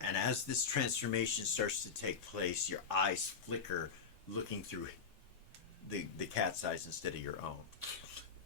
And as this transformation starts to take place, your eyes flicker looking through the cat's eyes instead of your own.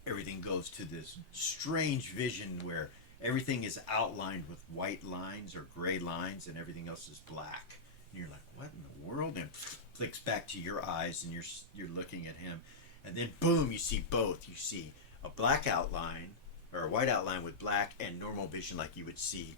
Everything goes to this strange vision where everything is outlined with white lines or gray lines and everything else is black. And you're like, what in the world? And flicks back to your eyes and you're looking at him. And then boom, you see both. You see a black outline or a white outline with black and normal vision like you would see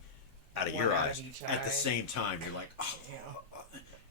out of One your out of eyes. each At eye. the same time, you're like, oh. Yeah.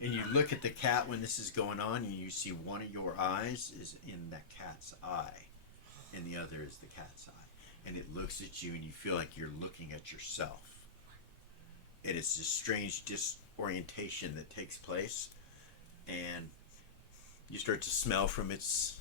And you look at the cat when this is going on and you see one of your eyes is in that cat's eye and the other is the cat's eye. And it looks at you and you feel like you're looking at yourself. And it's this strange disorientation that takes place. And you start to smell from its...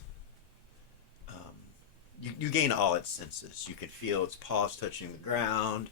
You gain all its senses. You can feel its paws touching the ground.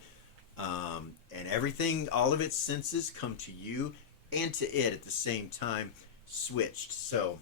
And everything, all of its senses come to you and to it at the same time, switched. So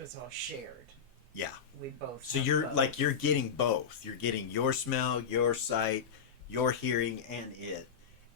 it's all shared. yeah. We both. So have you're both. like you're getting both. You're getting your smell, your sight, your hearing, and it.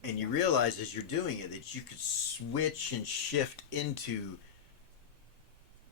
And you realize as you're doing it that you could switch and shift into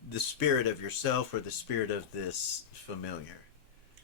the spirit of yourself or the spirit of this familiar.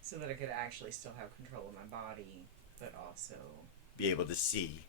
So that I could actually still have control of my body, but also Be able to see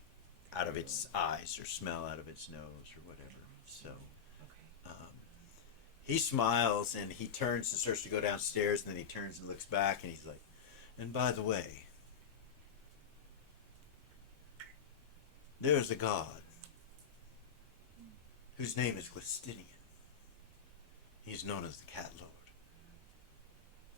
out of its eyes or smell out of its nose or whatever. So okay. He smiles and he turns and starts to go downstairs, and then he turns and looks back and he's like, and by the way, there is a god whose name is Glistinian. He's known as the Cat Lord.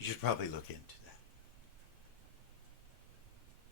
You should probably look into that,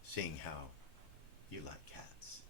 seeing how you like cats.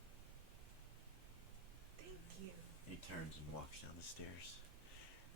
Thank you. He turns and walks down the stairs.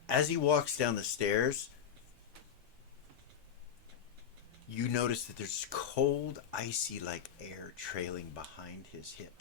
As he walks down the stairs, you notice that there's cold, icy like air trailing behind his hip.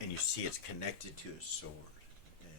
And you see it's connected to his sword. And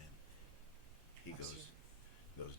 he goes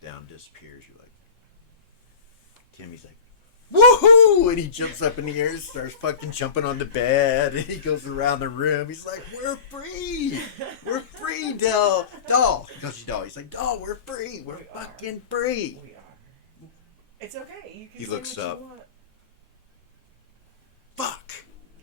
down, disappears. You're like, Timmy's like, woohoo! And he jumps up in the air, starts fucking jumping on the bed, and he goes around the room. He's like, we're free! We're free, doll! Doll! He calls you doll. He's like, doll, we're free! We're fucking free! We are. It's okay. You can He say looks what up. You want. Fuck!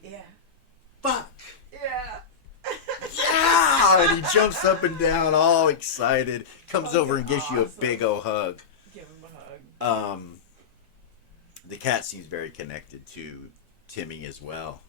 Yeah. Fuck! Yeah. Yeah! And he jumps up and down, all excited. Comes over and gives you a big ol' hug. Give him a hug. The cat seems very connected to Timmy as well.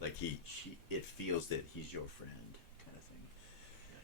Like it feels that he's your friend, kind of thing.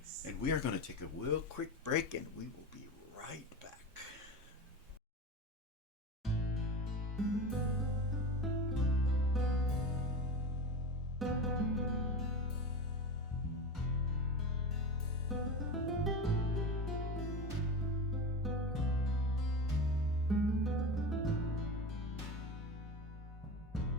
Nice. And we are going to take a real quick break, and we will be right back.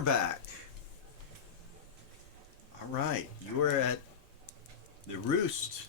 we're back. All right, you are at the roost,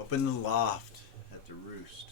up in the loft at the roost.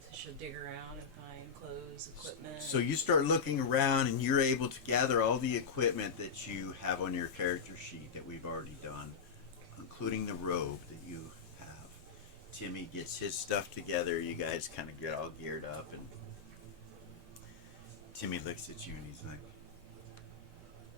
So she'll dig around and find clothes, equipment. So you start looking around, and you're able to gather all the equipment that you have on your character sheet that we've already done, including the robe that you have. Timmy gets his stuff together. You guys kind of get all geared up, and Timmy looks at you and he's like,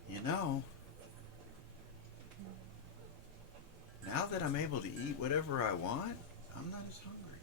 you know, now that I'm able to eat whatever I want, I'm not as hungry.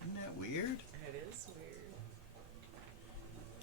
Isn't that weird? It is weird.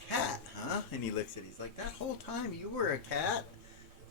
Cat, huh? And he looks at it, he's like, that whole time you were a cat?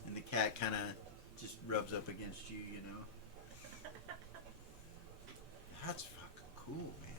And the cat kind of just rubs up against you, you know. That's fucking cool, man.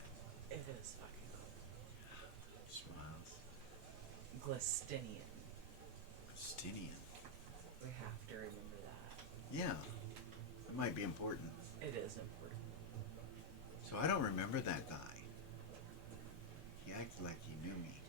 It is fucking cool. He smiles. Glistinian. Stinian. We have to remember that. Yeah. It might be important. It is important. So I don't remember that guy. He acted like he knew me.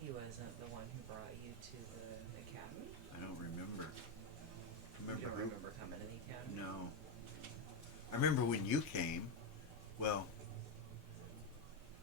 He wasn't the one who brought you to the academy? I don't remember. You don't remember coming to the academy? No. I remember when you came. Well,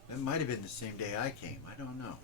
that might have been the same day I came. I don't know.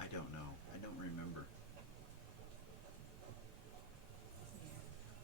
I don't know. I don't remember.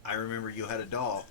I remember you had a doll,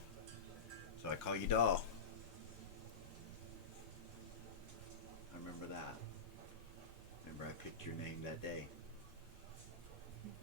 so I call you Doll. I remember that. Remember I picked your name that day.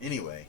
Anyway,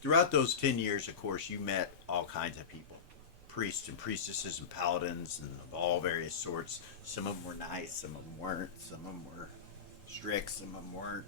throughout those 10 years, of course, you met all kinds of people. Priests and priestesses and paladins and of all various sorts. Some of them were nice, some of them weren't. Some of them were strict, some of them weren't.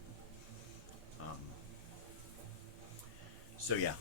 So yeah,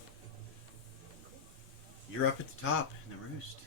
you're up at the top in the roost.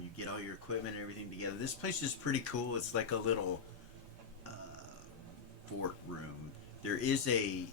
You get all your equipment and everything together. This place is pretty cool. It's like a little fort room. There is a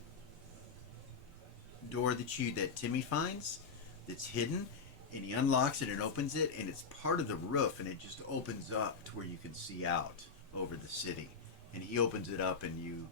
door that Timmy finds that's hidden, and he unlocks it and opens it, and it's part of the roof, and it just opens up to where you can see out over the city. And he opens it up, and you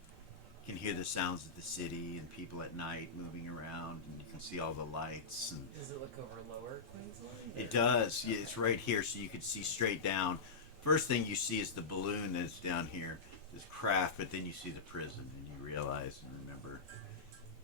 can hear the sounds of the city and people at night moving around, and you can see all the lights. And Does it look over Lower Queensland? it does. Yeah, it's right here, so you can see straight down. First thing you see is the balloon that's down here, this craft, but then you see the prison, and you realize and remember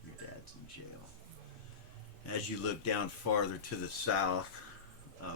your dad's in jail. As you look down farther to the south,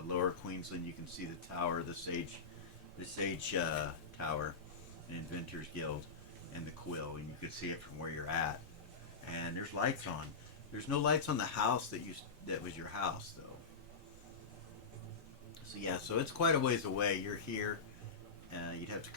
Lower Queensland, you can see the tower, the Sage Tower, and Inventors Guild, and the Quill, and you can see it from where you're at. And there's lights on. There's no lights on the house that was your house, though. So yeah, so it's quite a ways away. You're here. You'd have to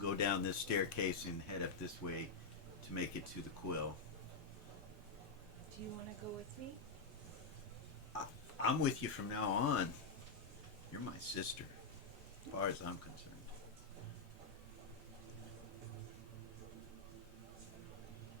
go down this staircase and head up this way to make it to the Quill. Do you want to go with me? I'm with you from now on. You're my sister, as far as I'm concerned.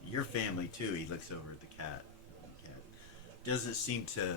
Your family too. He looks over at the cat. The cat doesn't seem to.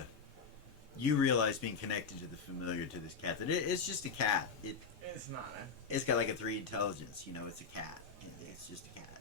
You realize being connected to the familiar to this cat that it's just a cat. It's not It's got like a 3 intelligence. You know, it's a cat. It's just a cat.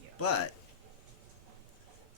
Yeah. But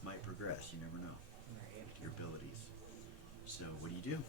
might progress. You never know. Right. Your abilities. So what do you do?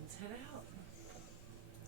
Let's head out.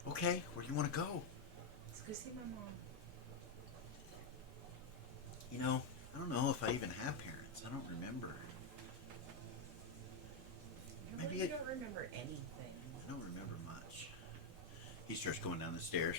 Okay, where do you want to go? Let's go see my mom. You know, I don't know if I even have parents. I don't remember. Maybe You don't remember anything. I don't remember much. He starts going down the stairs.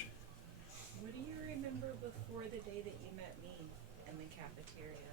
What do you remember before the day that you met me in the cafeteria?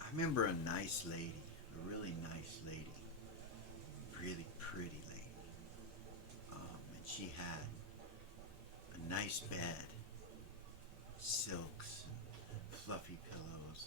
I remember a nice lady, a really nice lady, really pretty lady. And she had a nice bed, silks and fluffy pillows,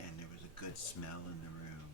and there was a good smell in the room.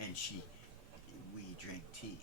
And we drank tea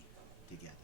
together.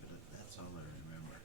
But that's all I remember.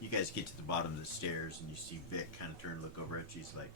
You guys get to the bottom of the stairs, and you see Vic kind of turn and look over at you. He's like,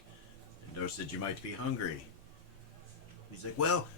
Dora said, "You might be hungry." He's like, "Well,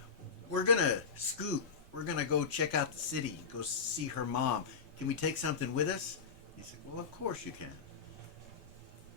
we're gonna scoot. We're gonna go check out the city, go see her mom. Can we take something with us?" He's like, "Well, of course you can."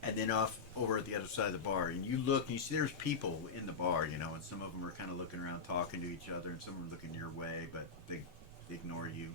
And then off over at the other side of the bar, and you look and you see there's people in the bar, you know, and some of them are kind of looking around talking to each other, and some are looking your way, but they ignore you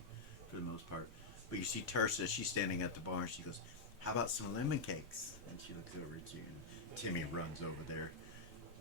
for the most part. But you see Tersa, she's standing at the bar, and she goes, "How about some lemon cakes?" And she looks over at you, and Timmy runs over there.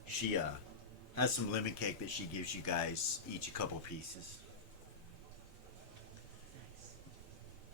She has some lemon cake that she gives you guys each a couple pieces.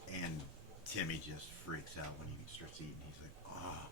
And Timmy just freaks out when he starts eating. He's like, "Oh,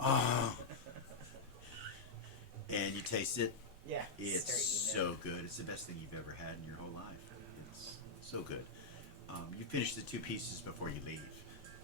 oh." And you taste it. Yeah. It's so good. It's the best thing you've ever had in your whole life. It's so good. You finish the 2 pieces before you leave,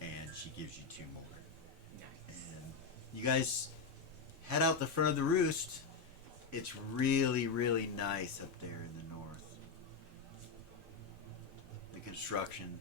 and she gives you 2 more. Nice. And you guys head out the front of the roost. It's really, really nice up there in the north. The construction.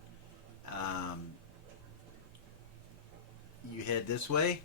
You head this way.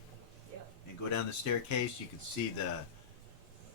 Yep. And go down the staircase. You can see the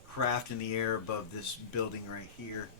craft in the air above this building right here.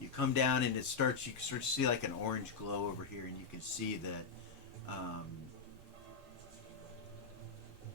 You come down and you can start to see like an orange glow over here, and you can see that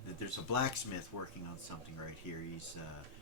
that there's a blacksmith working on something right here. He's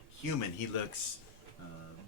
human. He looks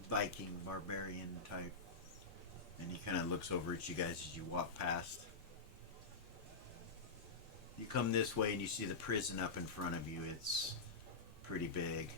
Viking, barbarian type, and he kind of looks over at you guys as you walk past. You come this way and you see the prison up in front of you. It's pretty big.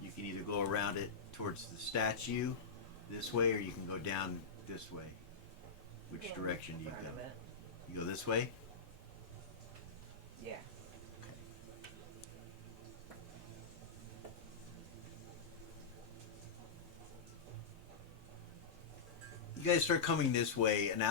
You can either go around it towards the statue this way, or you can go down this way. Which direction do you Front of go? it. You go this way? Yeah. You guys start coming this way, and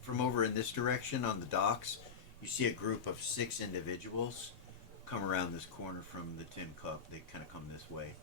from over in this direction on the docks, you see a group of 6 individuals come around this corner from the Tin Cup. They kind of come this way.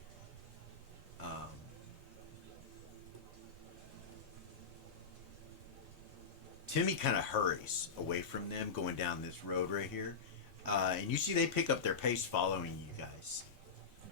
Timmy kind of hurries away from them going down this road right here. And you see they pick up their pace following you guys.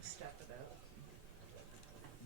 Step it up.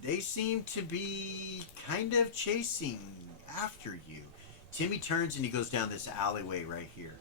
They seem to be kind of chasing after you. Timmy turns and he goes down this alleyway right here.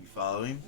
You follow him?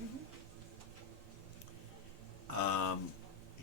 Mm-hmm.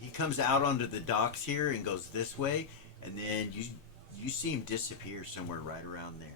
He comes out onto the docks here and goes this way, and then you see him disappear somewhere right around there.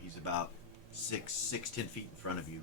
He's about 10 feet in front of you,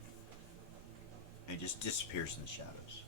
and just disappears in the shadows.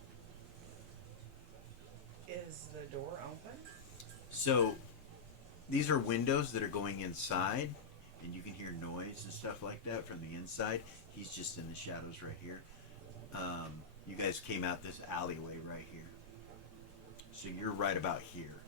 Is the door open? So these are windows that are going inside, and you can hear noise and stuff like that from the inside. He's just in the shadows right here. You guys came out this alleyway right here. So you're right about here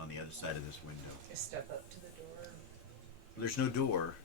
on the other side of this window. Just step up to the door. There's no door.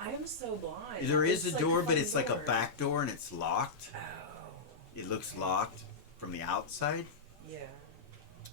I am so blind. There is It's a like door, but front it's like a door. back door and it's locked. Oh. It looks locked from the outside, Yeah.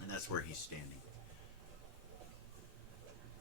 and that's where he's standing.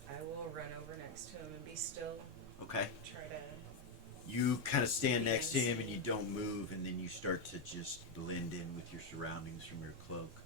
I will run over next to him and be still. Okay. Try to. You kind of stand Be next to him and unseen. you don't move, and then you start to just blend in with your surroundings from your cloak.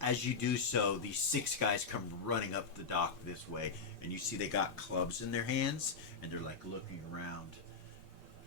As you do so, these 6 guys come running up the dock this way, and you see they got clubs in their hands, and they're like looking around.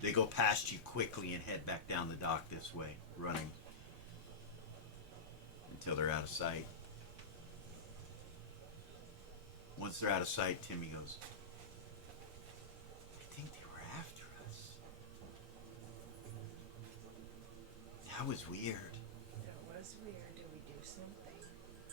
They go past you quickly and head back down the dock this way, running until they're out of sight. Once they're out of sight, Timmy goes, "I think they were after us. That was weird. That was weird. Did we do something?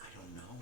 I don't know."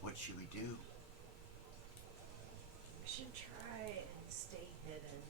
What should we do? We should try and stay hidden.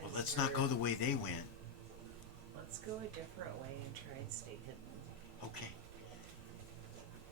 Well, As let's not go we're- the way they went. Let's go a different way and try and stay hidden. Okay.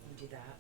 And do that.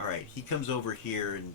All right. He comes over here and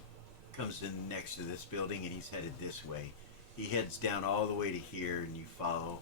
comes in next to this building, and he's headed this way. He heads down all the way to here, and you follow.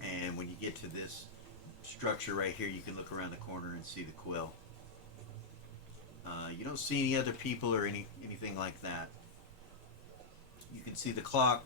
And when you get to this structure right here, you can look around the corner and see the quill. You don't see any other people or anything like that. You can see the clock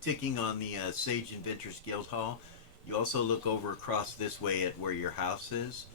ticking on the Sage Inventors Guild Hall. You also look over across this way at where your house is.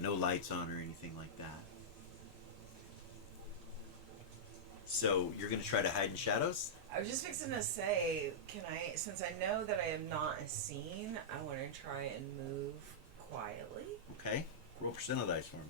No lights on or anything like that. So you're going to try to hide in shadows? I was just fixing to say, can I, since I know that I am not seen, I want to try and move quietly. Okay. Roll percentile dice for me.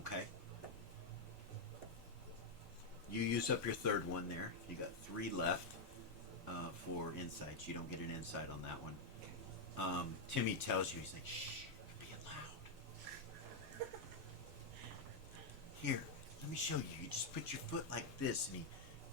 Okay. You use up your third one there. You got 3 left for insights. You don't get an insight on that one. Timmy tells you, he's like, shh, you're being loud. Here, let me show you. You just put your foot like this, and he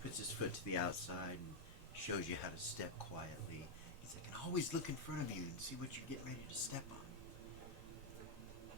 puts his foot to the outside and shows you how to step quietly. He's like, and always look in front of you and see what you're getting ready to step on.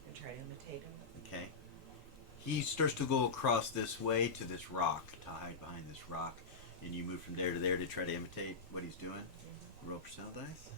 And try to imitate him. Okay. He starts to go across this way to this rock, to hide behind this rock, and you move from there to there to try to imitate what he's doing. Roll percentile dice.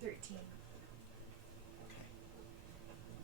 $13. Okay.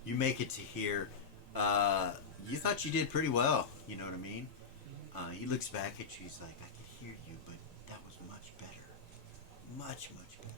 You make it to here. You thought you did pretty well. You know what I mean? He looks back at you. He's like, I can hear you, but that was much better. Much, much better.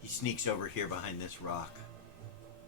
He sneaks over here behind this rock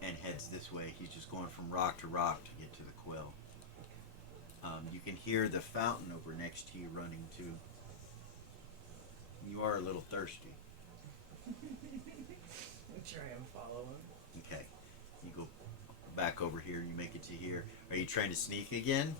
and heads this way. He's just going from rock to get to the quill. You can hear the fountain over next to you running too. You are a little thirsty. Try and follow him. Okay. You go back over here and you make it to here. Are you trying to sneak again?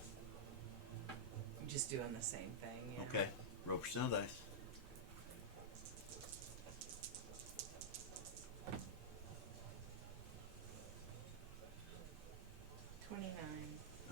I'm just doing the same thing, yeah. Okay. Roll percentile dice.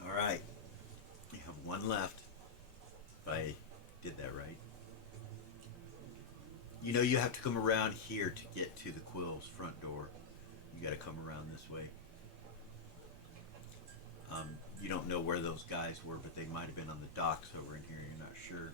All right. You have 1 left. If I did that right. You know you have to come around here to get to the quill's front door. You got to come around this way. You don't know where those guys were, but they might have been on the docks over in here. You're not sure.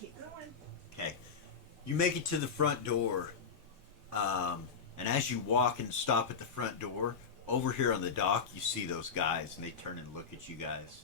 Keep going. Okay. You make it to the front door. And as you walk and stop at the front door, over here on the dock, you see those guys, and they turn and look at you guys.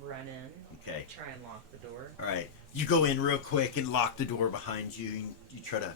Run in. Okay. Try and lock the door. All right. You go in real quick and lock the door behind you. And you try to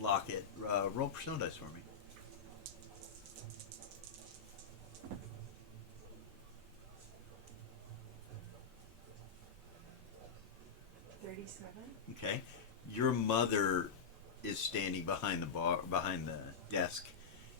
lock it. Roll percentile dice for me. 37. Okay. Your mother is standing behind the bar, behind the desk,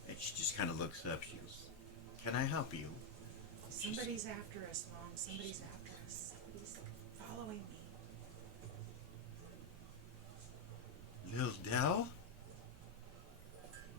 and she just kind of looks up. She goes, "Can I help you?" Somebody's after us, Mom. Somebody's after us. Somebody's following me. Little Dell?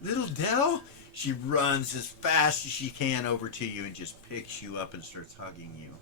Little Dell? She runs as fast as she can over to you and just picks you up and starts hugging you.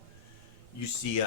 You see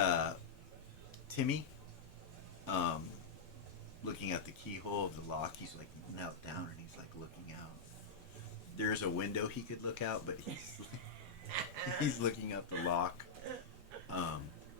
Timmy looking at the keyhole of the lock. He's like knelt down and he's like looking out. There's a window he could look out, but he's looking up the lock.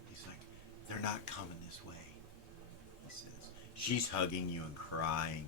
He's like, "They're not coming this way," he says. She's hugging you and crying,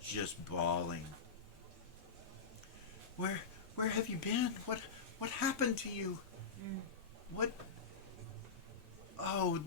just bawling. Where have you been? What happened to you? What? Oh,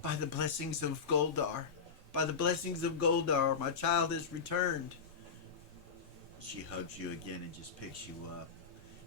by the blessings of Goldar, by the blessings of Goldar, my child is returned. She hugs you again and just picks you up.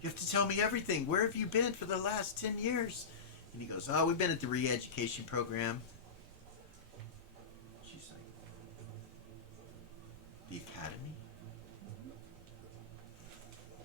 "You have to tell me everything. Where have you been for the last 10 years? And he goes, "Oh, we've been at the re-education program." She's like, "The academy?"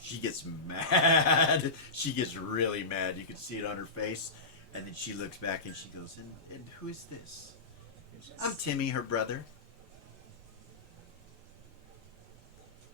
She gets mad. She gets really mad. You can see it on her face. And then she looks back and she goes, and who is this?" "I'm Timmy, her brother."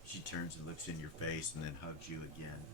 She turns and looks in your face and then hugs you again.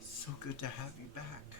"So good to have you back.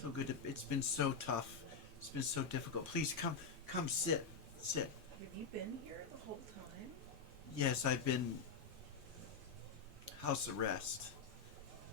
So good to, it's been so tough. It's been so difficult. Please come sit. Have you been here the whole time? Yes, I've been house arrest.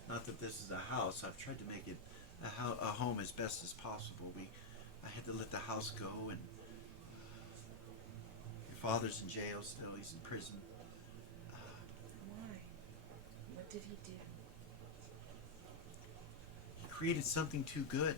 Not that this is a house. I've tried to make it a home as best as possible. I had to let the house go, and your father's in jail still. He's in prison. Why? What did he do? He created something too good.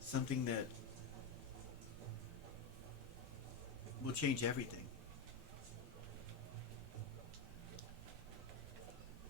Something that will change everything.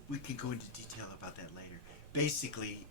We can go into detail about that later. Basically,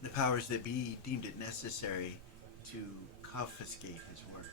the powers that be deemed it necessary to confiscate his work.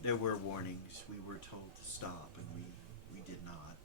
There were warnings. We were told to stop, and we did not.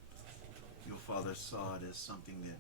Your father saw it as something that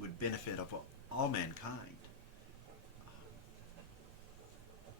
would benefit of all mankind.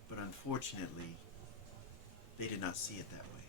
But unfortunately, they did not see it that way.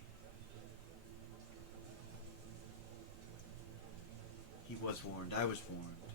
He was warned, I was warned,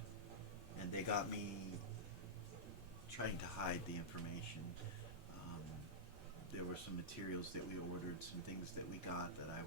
and they got me trying to hide the information. There were some materials that we ordered, some things that we got that I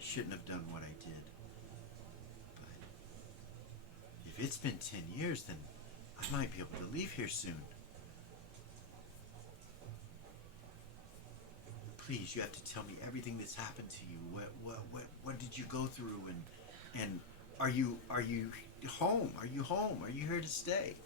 shouldn't have done what I did. But if it's been 10 years, then I might be able to leave here soon. Please, you have to tell me everything that's happened to you. What did you go through, and are you home? Are you home? Are you here to stay?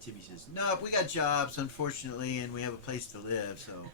Timmy says, "No, we got jobs, unfortunately, and we have a place to live, so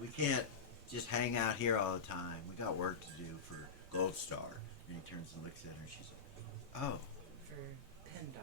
we can't just hang out here all the time. We got work to do for Gold Star." And he turns and looks at her, and she's like, "Oh." For Pindar.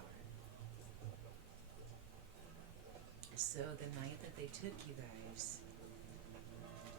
So the night that they took you guys,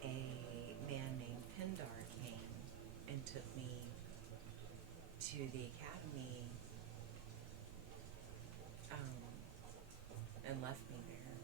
a man named Pindar came and took me to the academy and left me there.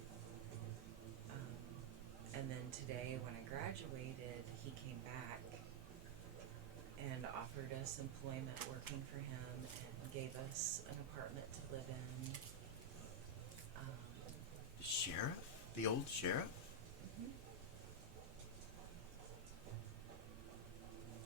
And then today, when I graduated, he came back and offered us employment working for him and gave us an apartment to live in. The sheriff? The old sheriff?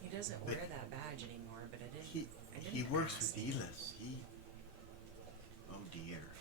He doesn't wear that badge anymore, but I didn't. He works with Elis. Oh dear.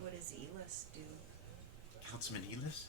What does Elis do? Councilman Elis?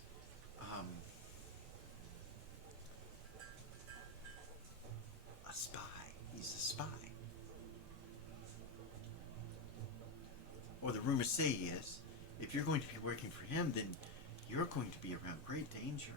A spy. He's a spy. Or the rumors say he is. If you're going to be working for him, then you're going to be around great danger.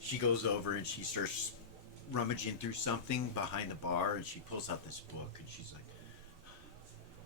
She goes over and she starts rummaging through something behind the bar, and she pulls out this book, and she's like,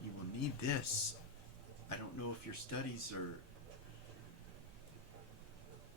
"You will need this. I don't know if your studies are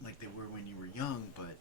like they were when you were young, but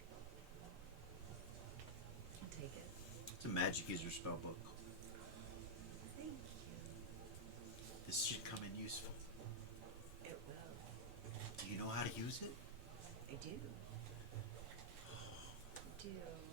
I'll take it. it's a magic user spell book. Thank you. This should come in useful. It will. Do you know how to use it?" I do.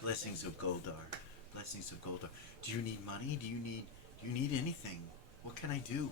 Blessings of Goldar. Blessings of Goldar. Do you need money? Do you need anything? What can I do?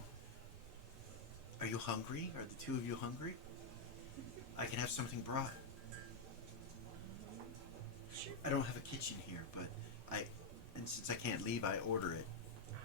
Are you hungry? Are the two of you hungry? I can have something brought. Sure. I don't have a kitchen here, but and since I can't leave, I order it. Yeah.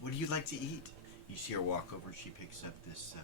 What do you like to eat? You see her walk over, and she picks up this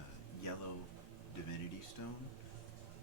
yellow divinity stone.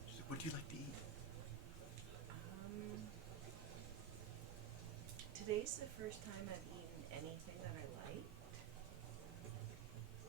She's like, "What do you like to eat?" Today's the first time I've eaten anything that I liked,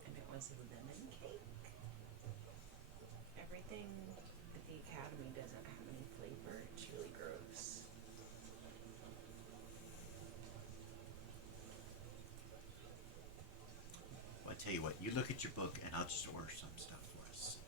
and it was a lemon cake. Everything at the academy doesn't have any flavor. It's really gross. Well, I tell you what, you look at your book, and I'll just order some stuff for us.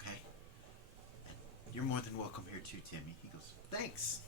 Okay? And you're more than welcome here too, Timmy. He goes, "Thanks."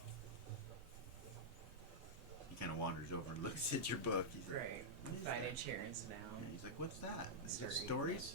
Kind of wanders over and looks at your book. He's like, Right. "What is Find a that?" chair and sit down. And he's like, "What's that? Is it Sorry. stories?"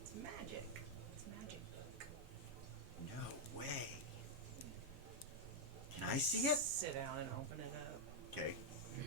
It's magic. It's a magic book. No way. see it? Sit down and open it up. Okay.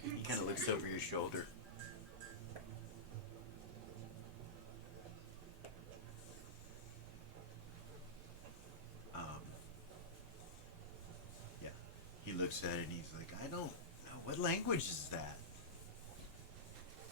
He kind of looks over your shoulder. Yeah. He looks at it and he's like, I don't know. What language is that?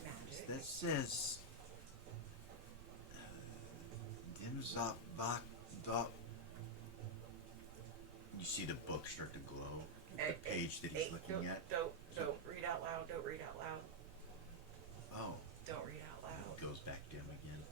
Magic. That says Dimzop Bak Dop. You see the book start to glow. The page that he's looking at. Don't read out loud. Don't read out loud. Oh. Don't read out loud. It goes back dim again.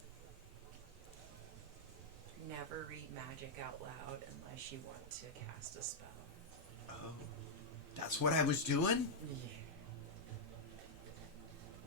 Never read magic out loud unless you want to cast a spell. Oh. That's what I was doing? Yeah.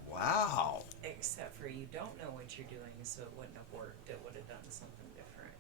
Wow. Except for you don't know what you're doing, so it wouldn't have worked. It would have done something different.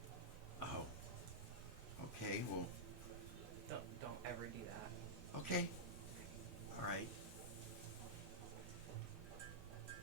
Oh. Okay, well. Don't ever do that. Okay. All right.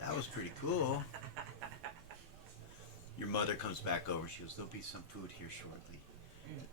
That was pretty cool. Your mother comes back over. She goes, there'll be some food here shortly. The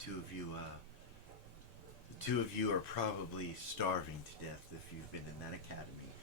two of you are probably starving to death if you've been in that academy.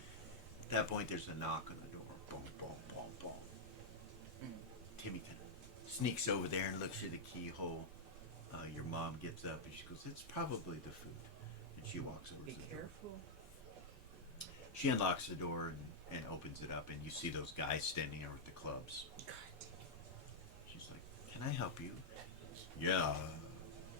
At that point, there's a knock on the door. Boom, boom, boom, boom. Timmy kind of sneaks over there and looks at the keyhole. Your mom gets up and she goes, it's probably the food. And she walks over Be to the careful. door. She unlocks the door and opens it up, and you see those guys standing there with the clubs. She's like, can I help you? Yeah,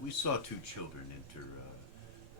we saw two children enter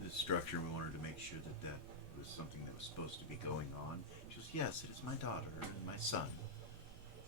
this structure, and we wanted to make sure that that was something that was supposed to be going on. She goes, yes, it is my daughter and my son.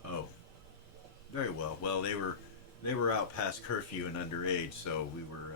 Oh, very well. Well, they were out past curfew and underage, so we were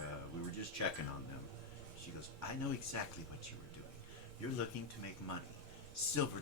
just checking on them. She goes, I know exactly what you were doing. You're looking to make money. Silver,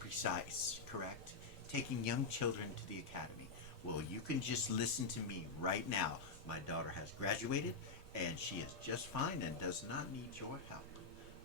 precise, correct? Taking young children to the academy. Well, you can just listen to me right now. My daughter has graduated, and she is just fine and does not need your help.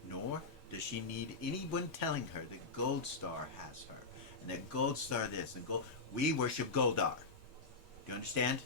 Nor does she need anyone telling her that Gold Star has her. And that Gold Star this and Gold... We worship Goldar. Do you understand?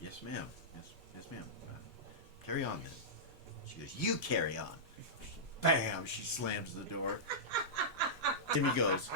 Yes, ma'am. Yes, ma'am. Carry on then. She goes, you carry on. Bam! She slams the door. Timmy goes,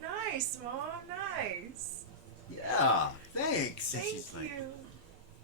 Nice, Mom. Nice. yeah, thanks. And Thank she's like, you.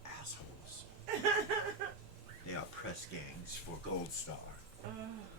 assholes. They are press gangs for Gold Star.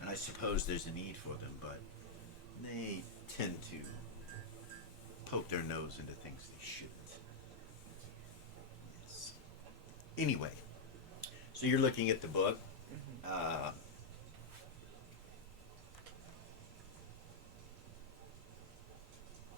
And I suppose there's a need for them, but they tend to poke their nose into things they shouldn't. Yes. Anyway, so you're looking at the book.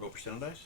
Roll percent dice.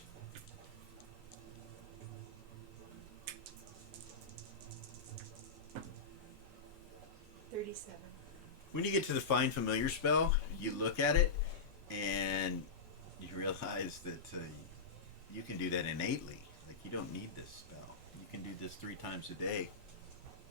When you get to the Find Familiar spell, you look at it and you realize that you can do that innately. Like, you don't need this spell. You can do this 3 times a day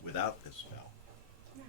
without this spell. Nice.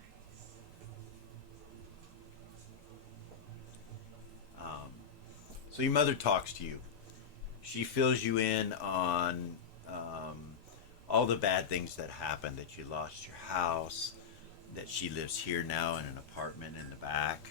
So your mother talks to you. She fills you in on all the bad things that happened, that you lost your house, that she lives here now in an apartment in the back,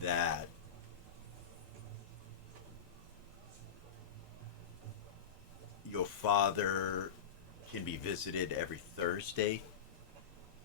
that your father can be visited every Thursday.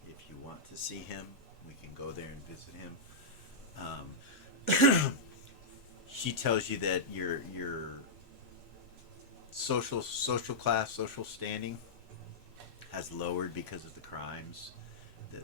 If you want to see him, we can go there and visit him. She tells you that your social class, social standing has lowered because of the crimes,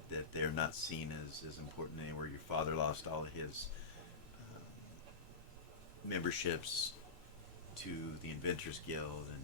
that they're not seen as important anymore. Your father lost all of his memberships to the Inventors Guild, and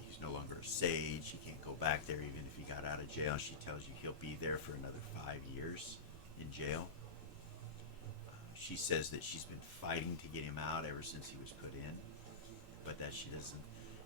he's no longer a sage. He can't go back there even if he got out of jail. She tells you he'll be there for another 5 years in jail. She says that she's been fighting to get him out ever since he was put in, but that she doesn't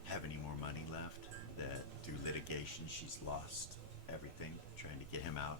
have any more money left, that through litigation she's lost everything trying to get him out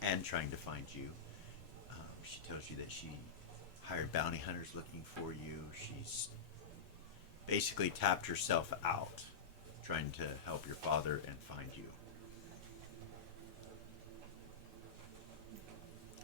and trying to find you. She tells you that she hired bounty hunters looking for you. basically tapped herself out, trying to help your father and find you.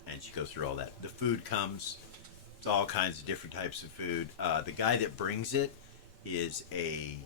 And she goes through all that. The food comes. It's all kinds of different types of food. The guy that brings it is a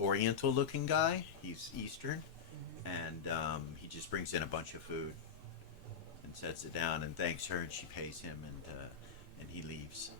Oriental-looking guy. He's Eastern, and he just brings in a bunch of food and sets it down and thanks her, and she pays him, and he leaves.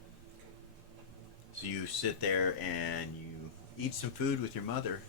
So you sit there and you eat some food with your mother,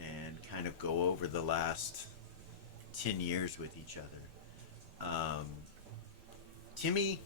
and kind of go over the last 10 years with each other. Timmy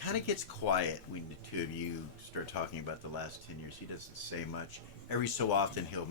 kind of gets quiet when the two of you start talking about the last 10 years. He doesn't say much. Every so often he'll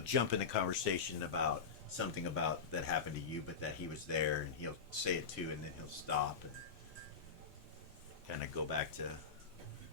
jump in the conversation about something about that happened to you, but that he was there, and he'll say it too, and then he'll stop and kind of go back to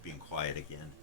being quiet again.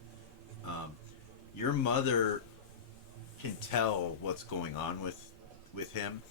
Your mother can tell what's going on with him,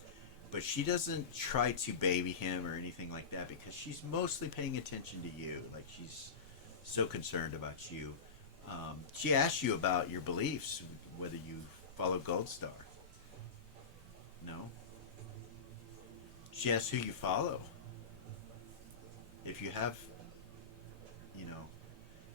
but she doesn't try to baby him or anything like that, because she's mostly paying attention to you. Like, she's so concerned about you. She asks you about your beliefs, whether you follow Gold Star. No? She asks who you follow. If you have,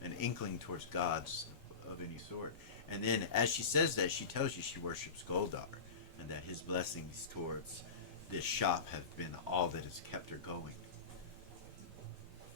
an inkling towards gods of any sort. And then, as she says that, she tells you she worships Goldar, and that his blessings towards this shop have been all that has kept her going.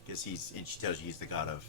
Because and she tells you he's the god of,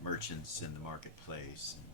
merchants in the marketplace, and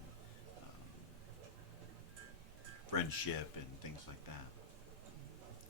friendship and things like that.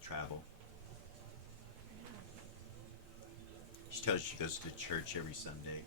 Travel. She tells you she goes to church every Sunday,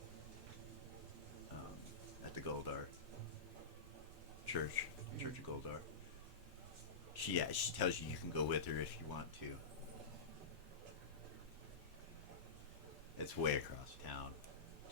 at the Goldar Church of Goldar. She tells you can go with her if you want to. It's way across town,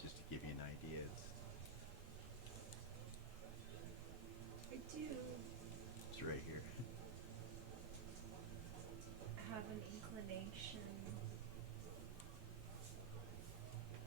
just to give you an idea. I do It's right here. have an inclination.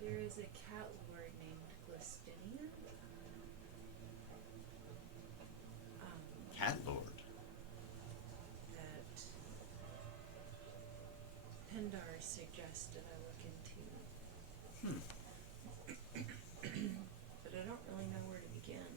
There is a cat lord named Glistinia. Cat Lord. That Pendar suggested I look into. But I don't really know where to begin.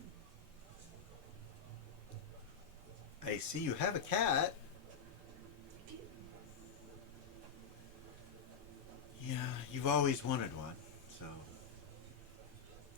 I see you have a cat. I do. Yeah, you've always wanted one, so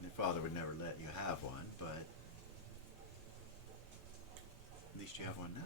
your father would never let you have one, but at least you have one now.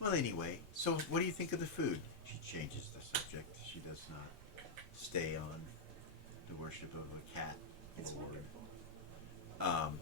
Well, anyway, so what do you think of the food? She changes the subject. She does not stay on the worship of a cat. It's lord. wonderful.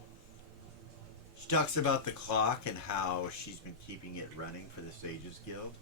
She talks about the clock and how she's been keeping it running for the Sages Guild,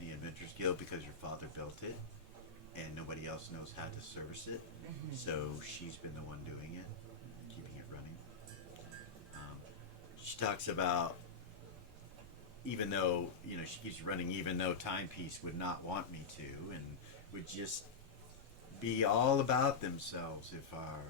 the Adventurers Guild, because your father built it, and nobody else knows how to service it. So she's been the one doing it, keeping it running. She talks about, even though, she keeps running, even though Timepiece would not want me to, and would just be all about themselves if our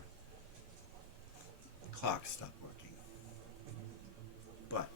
clock stopped working. But,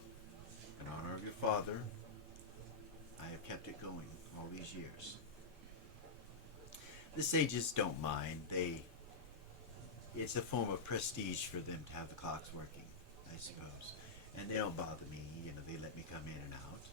in honor of your father, I have kept it going all these years. The sages don't mind. It's a form of prestige for them to have the clocks working, I suppose. And they don't bother me, they let me come in and out.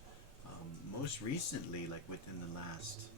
Most recently, like within the last,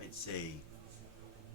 I'd say,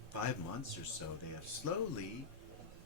5 months or so, they have slowly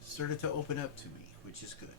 started to open up to me, which is good.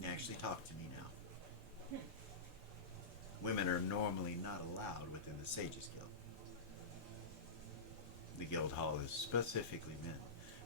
They actually talk to me now. Women are normally not allowed within the Sages Guild. The guild hall is specifically men.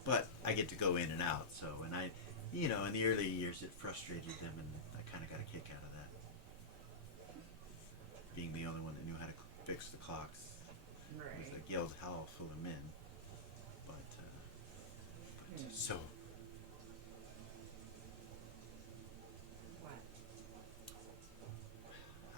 But I get to go in and out, so, and I, in the early years it frustrated them, and I kind of got a kick out of that. Being the only one that knew how to fix the clocks. Right. It was a guild hall full of men. But so, What?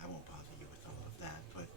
I won't bother you with all of that, but,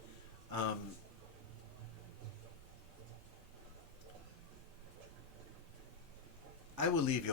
I will leave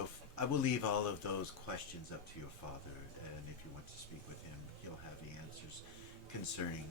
all of those questions up to your father, and if you want to speak with him, he'll have the answers concerning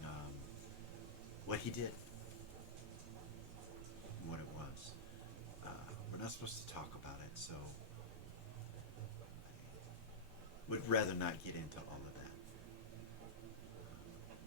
what he did, and what it was. We're not supposed to talk about it, so I would rather not get into all of that.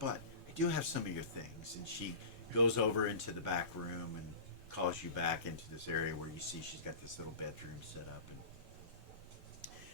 But I do have some of your things, and she goes over into the back room and calls you back into this area where you see she's got this little bedroom set up, and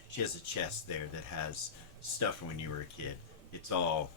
she has a chest there that has stuff from when you were a kid. It's all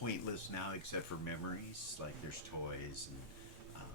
pointless now except for memories. Like there's toys and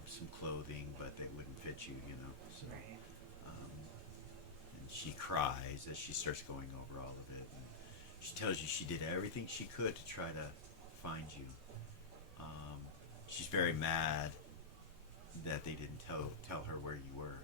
some clothing, but they wouldn't fit you, you know. So, Right. and she cries as she starts going over all of it. And she tells you she did everything she could to try to find you. She's very mad that they didn't tell her where you were.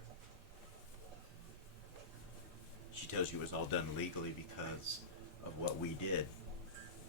She tells you it was all done legally because of what we did.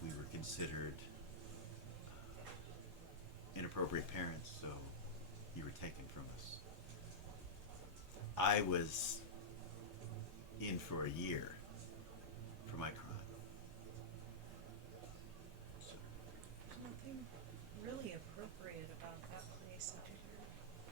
We were considered inappropriate parents, so you were taken from us. I was in for a year for my crime. So, There's nothing really appropriate about that place either.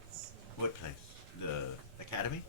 It's, what place? The academy?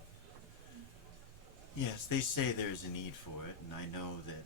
Yes, they say there's a need for it, and I know that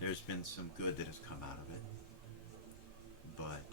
there's been some good that has come out of it. But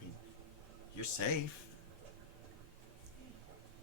I mean, you're safe.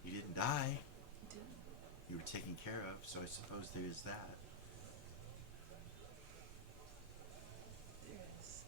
You didn't die. You were taken care of, so I suppose there is that. there is.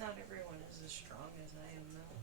Not everyone is as strong as I am, though.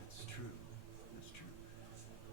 That's true. That's true.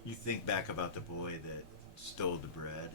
You think back about the boy that stole the bread,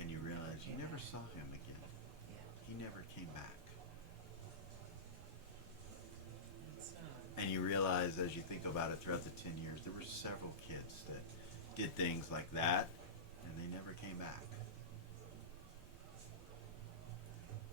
and you realize you never saw him again. Yeah. He never came back. It's And you realize as you think about it throughout the 10 years, there were several kids that did things like that, and they never came back.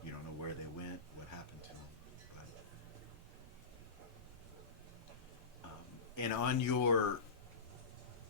You don't know where they went, what happened to them. But, and on your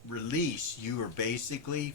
release, you were basically,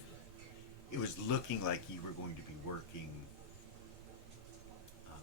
it was looking like you were going to be working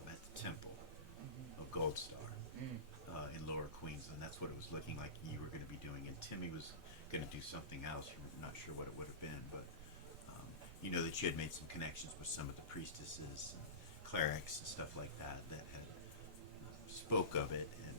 at the temple of Gold Star. In Lower Queensland. That's what it was looking like you were going to be doing. And Timmy was going to do something else. You were not sure what it would have been, but you know that you had made some connections with some of the priestesses and clerics and stuff like that that had spoke of it, and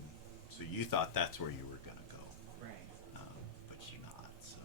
so you thought that's where you were going to go, right. but you're not. So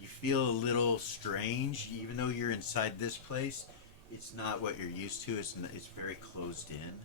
you feel a little strange, even though you're inside this place. It's not what you're used to. It's very closed in.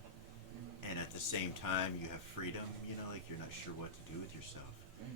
And at the same time, you have freedom, you know, like you're not sure what to do with yourself. You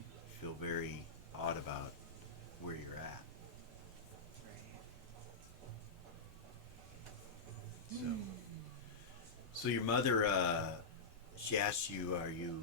feel very odd about where you're at. Right. So your mother, she asked you, are you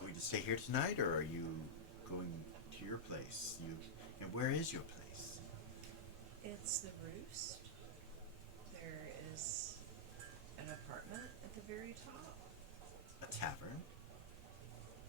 going to stay here tonight, or are you going to your place? And where is your place? It's the Roost. There is an apartment at the very top. A tavern?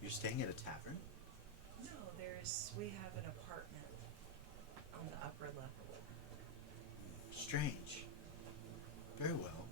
You're staying at a tavern? No, we have an apartment on the upper level. Strange. Very well.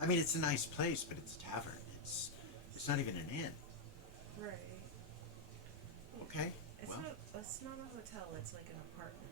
I mean, it's a nice place, but it's a tavern. It's not even an inn. Right. Okay. It's not a hotel, it's like an apartment.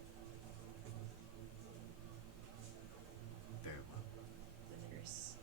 Very well. And there's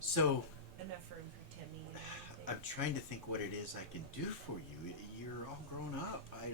So enough room for Timmy and everything. I'm trying to think what it is I can do for you. You're all grown up. I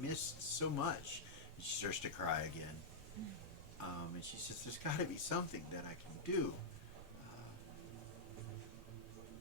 missed so much. And she starts to cry again. And she says, there's got to be something that I can do.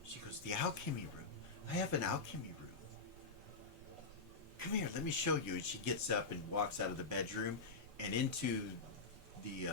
She goes, the alchemy room. I have an alchemy room. Come here, let me show you. And she gets up and walks out of the bedroom and into the,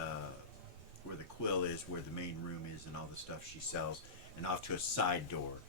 where the quill is, where the main room is and all the stuff she sells, and off to a side door,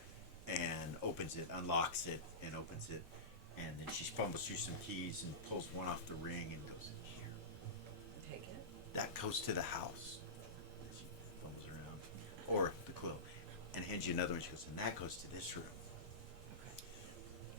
and opens it, unlocks it, and opens it. And then she fumbles through some keys and pulls one off the ring and goes, here. Take it. That goes to the house. And she fumbles around. Or the quill. And hands you another one. She goes, and that goes to this room. Okay.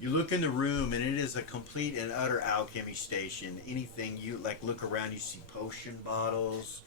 You look in the room, and it is a complete and utter alchemy station. Anything you like, look around, you see potion bottles,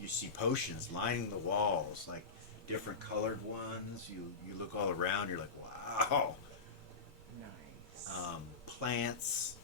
you see potions lining the walls, like different colored ones. You look all around, you're like, wow. Nice. Plants,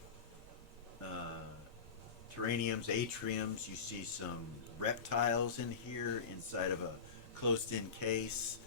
terraniums, atriums. You see some reptiles in here inside of a closed-in case.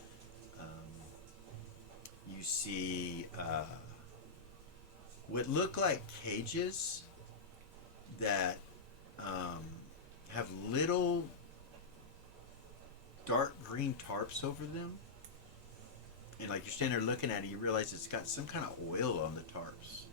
You see what look like cages that have little dark green tarps over them. And like you're standing there looking at it, you realize it's got some kind of oil on the tarps.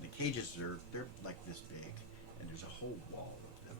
And the cages they're like this big, and there's a whole wall of them.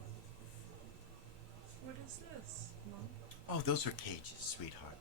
What is this, Mom? Oh, those are cages, sweetheart.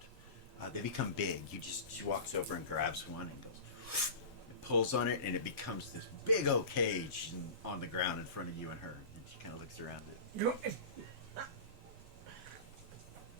They become big. She walks over and grabs one and goes, and pulls on it, and it becomes this big old cage on the ground in front of you and her. And she kind of looks around it.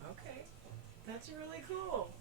Okay, that's really cool.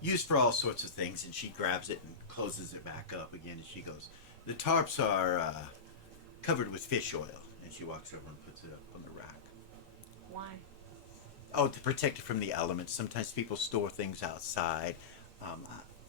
Used for all sorts of things, and she grabs it and closes it back up again, and she goes, the tarps are covered with fish oil. And she walks over and puts it up on the rack. Why? Oh, to protect it from the elements. Sometimes people store things outside.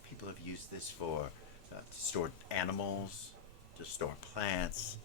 People have used this for to store animals, to store plants,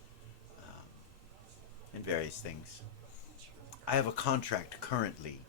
and various things. I have a contract currently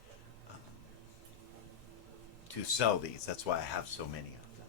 to sell these. That's why I have so many of them.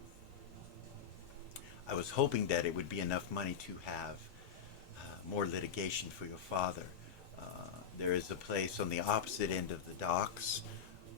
I was hoping that it would be enough money to have more litigation for your father. There is a place on the opposite end of the docks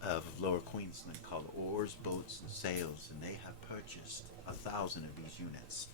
of Lower Queensland called Oars, Boats, and Sails, and they have purchased 1,000 of these units.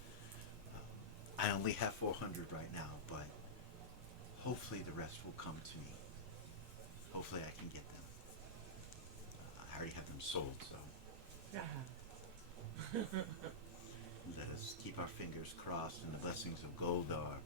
I only have 400 right now, but hopefully the rest will come to me. Hopefully I can get them. I already have them sold, so let us keep our fingers crossed, and the blessings of Goldar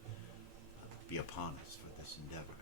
be upon us for this endeavor.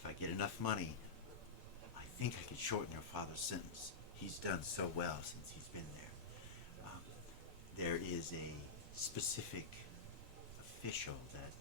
If I get enough money, I think I can shorten your father's sentence. He's done so well since he's been there. There is a specific official that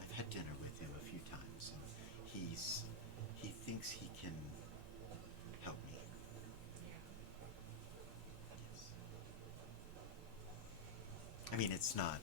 I've had dinner with him a few times, and he thinks he can help me. Yeah. Yes. I mean, it's not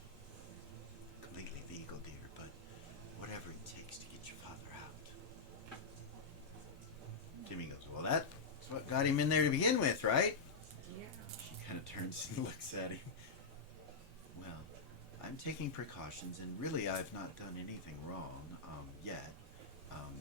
completely legal, dear, but whatever it takes to get your father out. Jimmy goes, well, that's what got him in there to begin with, right? Yeah. She kind of turns and looks at him. Well, I'm taking precautions, and really I've not done anything wrong yet.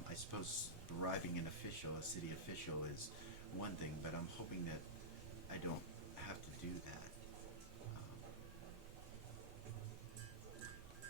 I suppose bribing an official, a city official, is one thing, but I'm hoping that I don't have to do that.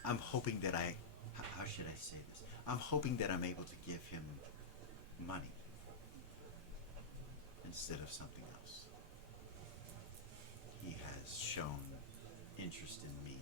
I'm hoping that how should I say this? I'm hoping that I'm able to give him money instead of something else. He has shown interest in me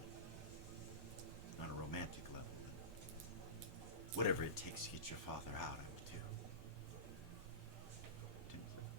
on a romantic level. Whatever it takes to get your father out, I will do.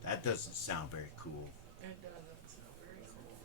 That doesn't sound very cool. It doesn't sound very cool.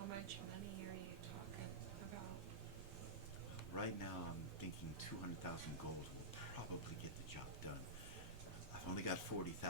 How much money are you talking about? Right now, I'm thinking 200,000 gold will probably get the job done. I've only got 40,000,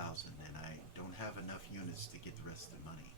and I don't have enough units to get the rest of the money.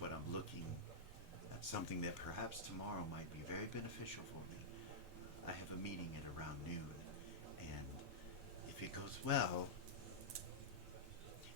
But I'm looking at something that perhaps tomorrow might be very beneficial for me. I have a meeting at around noon, and if it goes well,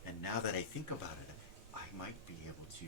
and now that I think about it, I might be able to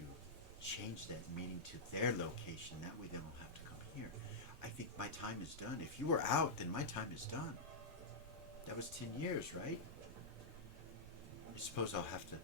change that meeting to their location. That way they don't have to come here. I think my time is done. If you were out, then my time is done. That was 10 years, right? I suppose I'll have to...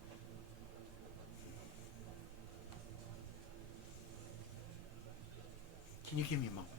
Can you give me a moment?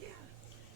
Yeah.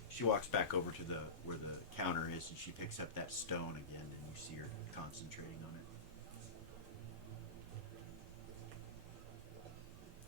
She walks back over to where the counter is, and she picks up that stone again, and you see her concentrating on it.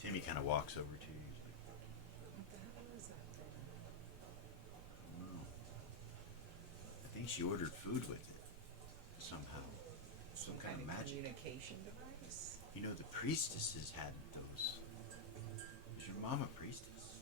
Timmy kind of walks over to you. He's like, What the hell is that thing? I don't know. I think she ordered food with it somehow. Some kind of magic. Communication device. You know, the priestesses had those. Is your mom a priestess?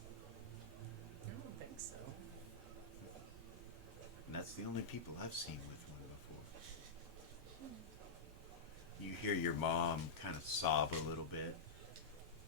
I don't think so. And that's the only people I've seen with one before. You hear your mom kind of sob a little bit,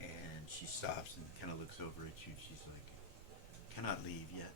and she stops and kind of looks over at you. She's like, "Cannot leave yet."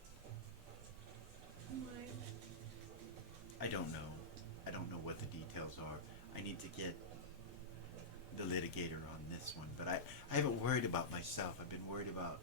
Why? I don't know. I don't know what the details are. I need to get the litigator on this one, but I haven't worried about myself. I've been worried about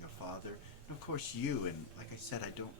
your father, and of course you. And like I said, I don't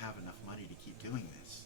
have enough money to keep doing this.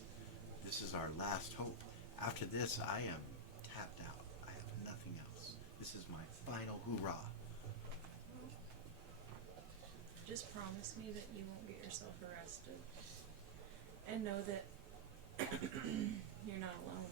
This is our last hope. After this, I am tapped out. I have nothing else. This is my final hoorah. Just promise me that you won't get yourself arrested. And know that you're not alone.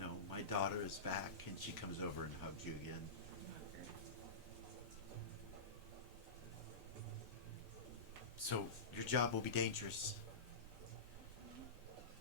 No, my daughter is back, and she comes over and hugs you again. Okay. So, your job will be dangerous.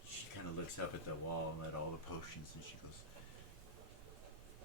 She kind of looks up at the wall and at all the potions, and she goes,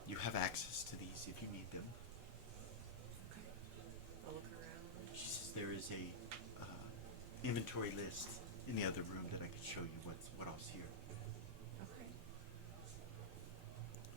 "You have access to these if you need them." Okay. I'll look around. She says there is a inventory list in the other room that I could show you what else here. Okay.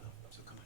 Oh, so come on.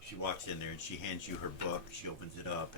She walks in there and she hands you her book. She opens it up,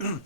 and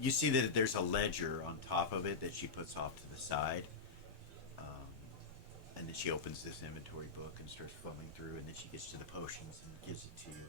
you see that there's a ledger on top of it that she puts off to the side. And then she opens this inventory book and starts fumbling through, and then she gets to the potions and gives it to you.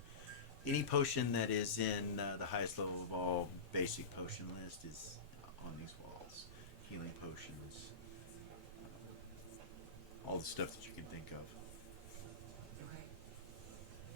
Any potion that is in the highest level of all basic potion list is on these walls. Healing potions, all the stuff that you can think of.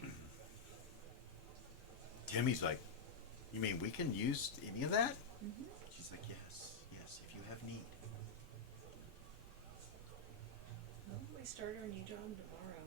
Okay. Timmy's like, "You mean we can use any of that?" Mm-hmm. She's like, yes, if you have need. Well, we start our new job tomorrow.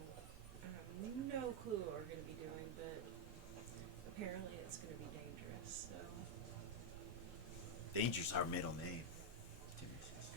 I have no clue what we're going to be doing, but apparently it's going to be dangerous, so... Danger's our middle name, Timmy says.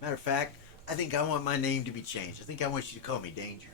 Matter of fact, I think I want my name to be changed. I think I want you to call me Danger.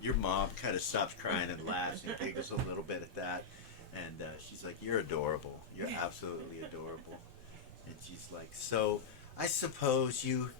Your mom kind of stops crying and laughs and giggles a little bit at that. And she's like, "You're adorable. You're absolutely adorable." And she's like, "So, I suppose you,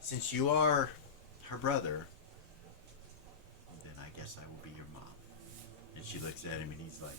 since you are her brother, then I guess I will be your mom." And she looks at him and he's like,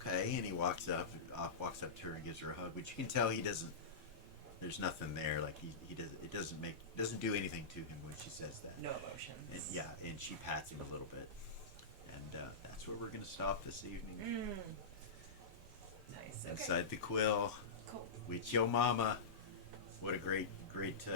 "Okay." And he walks up to her and gives her a hug, which you can tell he doesn't, there's nothing there. Like he doesn't do anything to him when she says that. No emotions. And, yeah, and she pats him a little bit. And that's where we're going to stop this evening. Nice. Okay. Inside the quill Cool. with your mama. What a great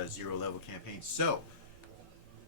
zero level campaign. So,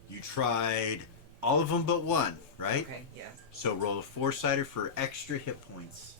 you tried all of them but one, right? Okay, yeah. So roll a 4-sider for extra hit points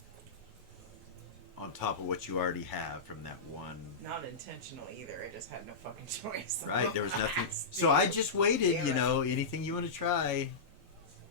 on top of what you already have from that one. Not intentional either. I just had no fucking choice. Right, there was nothing. Dude. So I just waited, Damn you it. know, anything you want to try.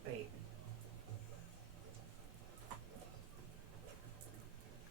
Wait.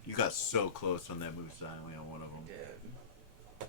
You got so close on that move, only on one of them. Dude.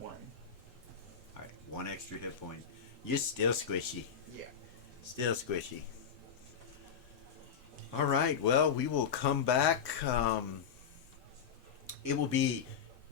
1. Alright, 1 extra hit point. You're still squishy. Yeah. Still squishy. Alright, well, we will come back. It will be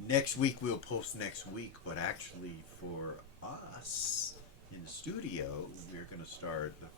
next week. We'll post next week, but actually for us in the studio, we're going to start the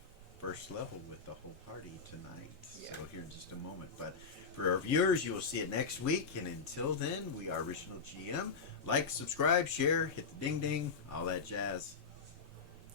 first level with the whole party tonight. Yeah. So here in just a moment. But for our viewers, you will see it next week. And until then, we are Original GM. Like, subscribe, share, hit the ding ding, all that jazz.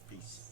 Peace.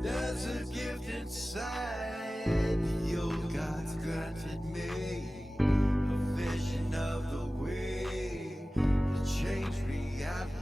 There's a gift inside your God's granted me, a vision of the way to change reality.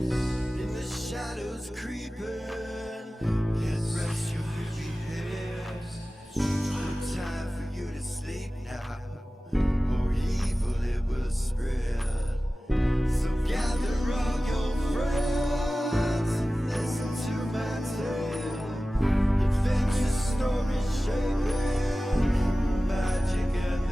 In the shadows creeping, can't rest your weary head.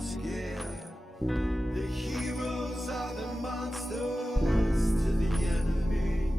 scared. The heroes are the monsters to the enemy.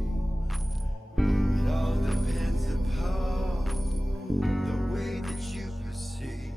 It all depends upon the way that you proceed.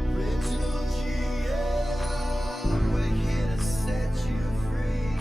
Original GM, we're here to set you free.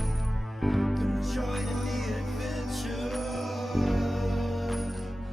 Come join in the adventure.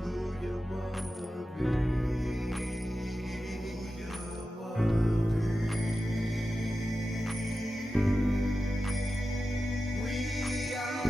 Who you wanna be? Who you wanna be? We are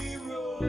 heroes.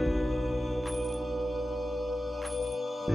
We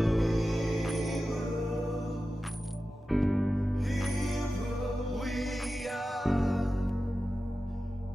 are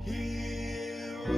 heroes.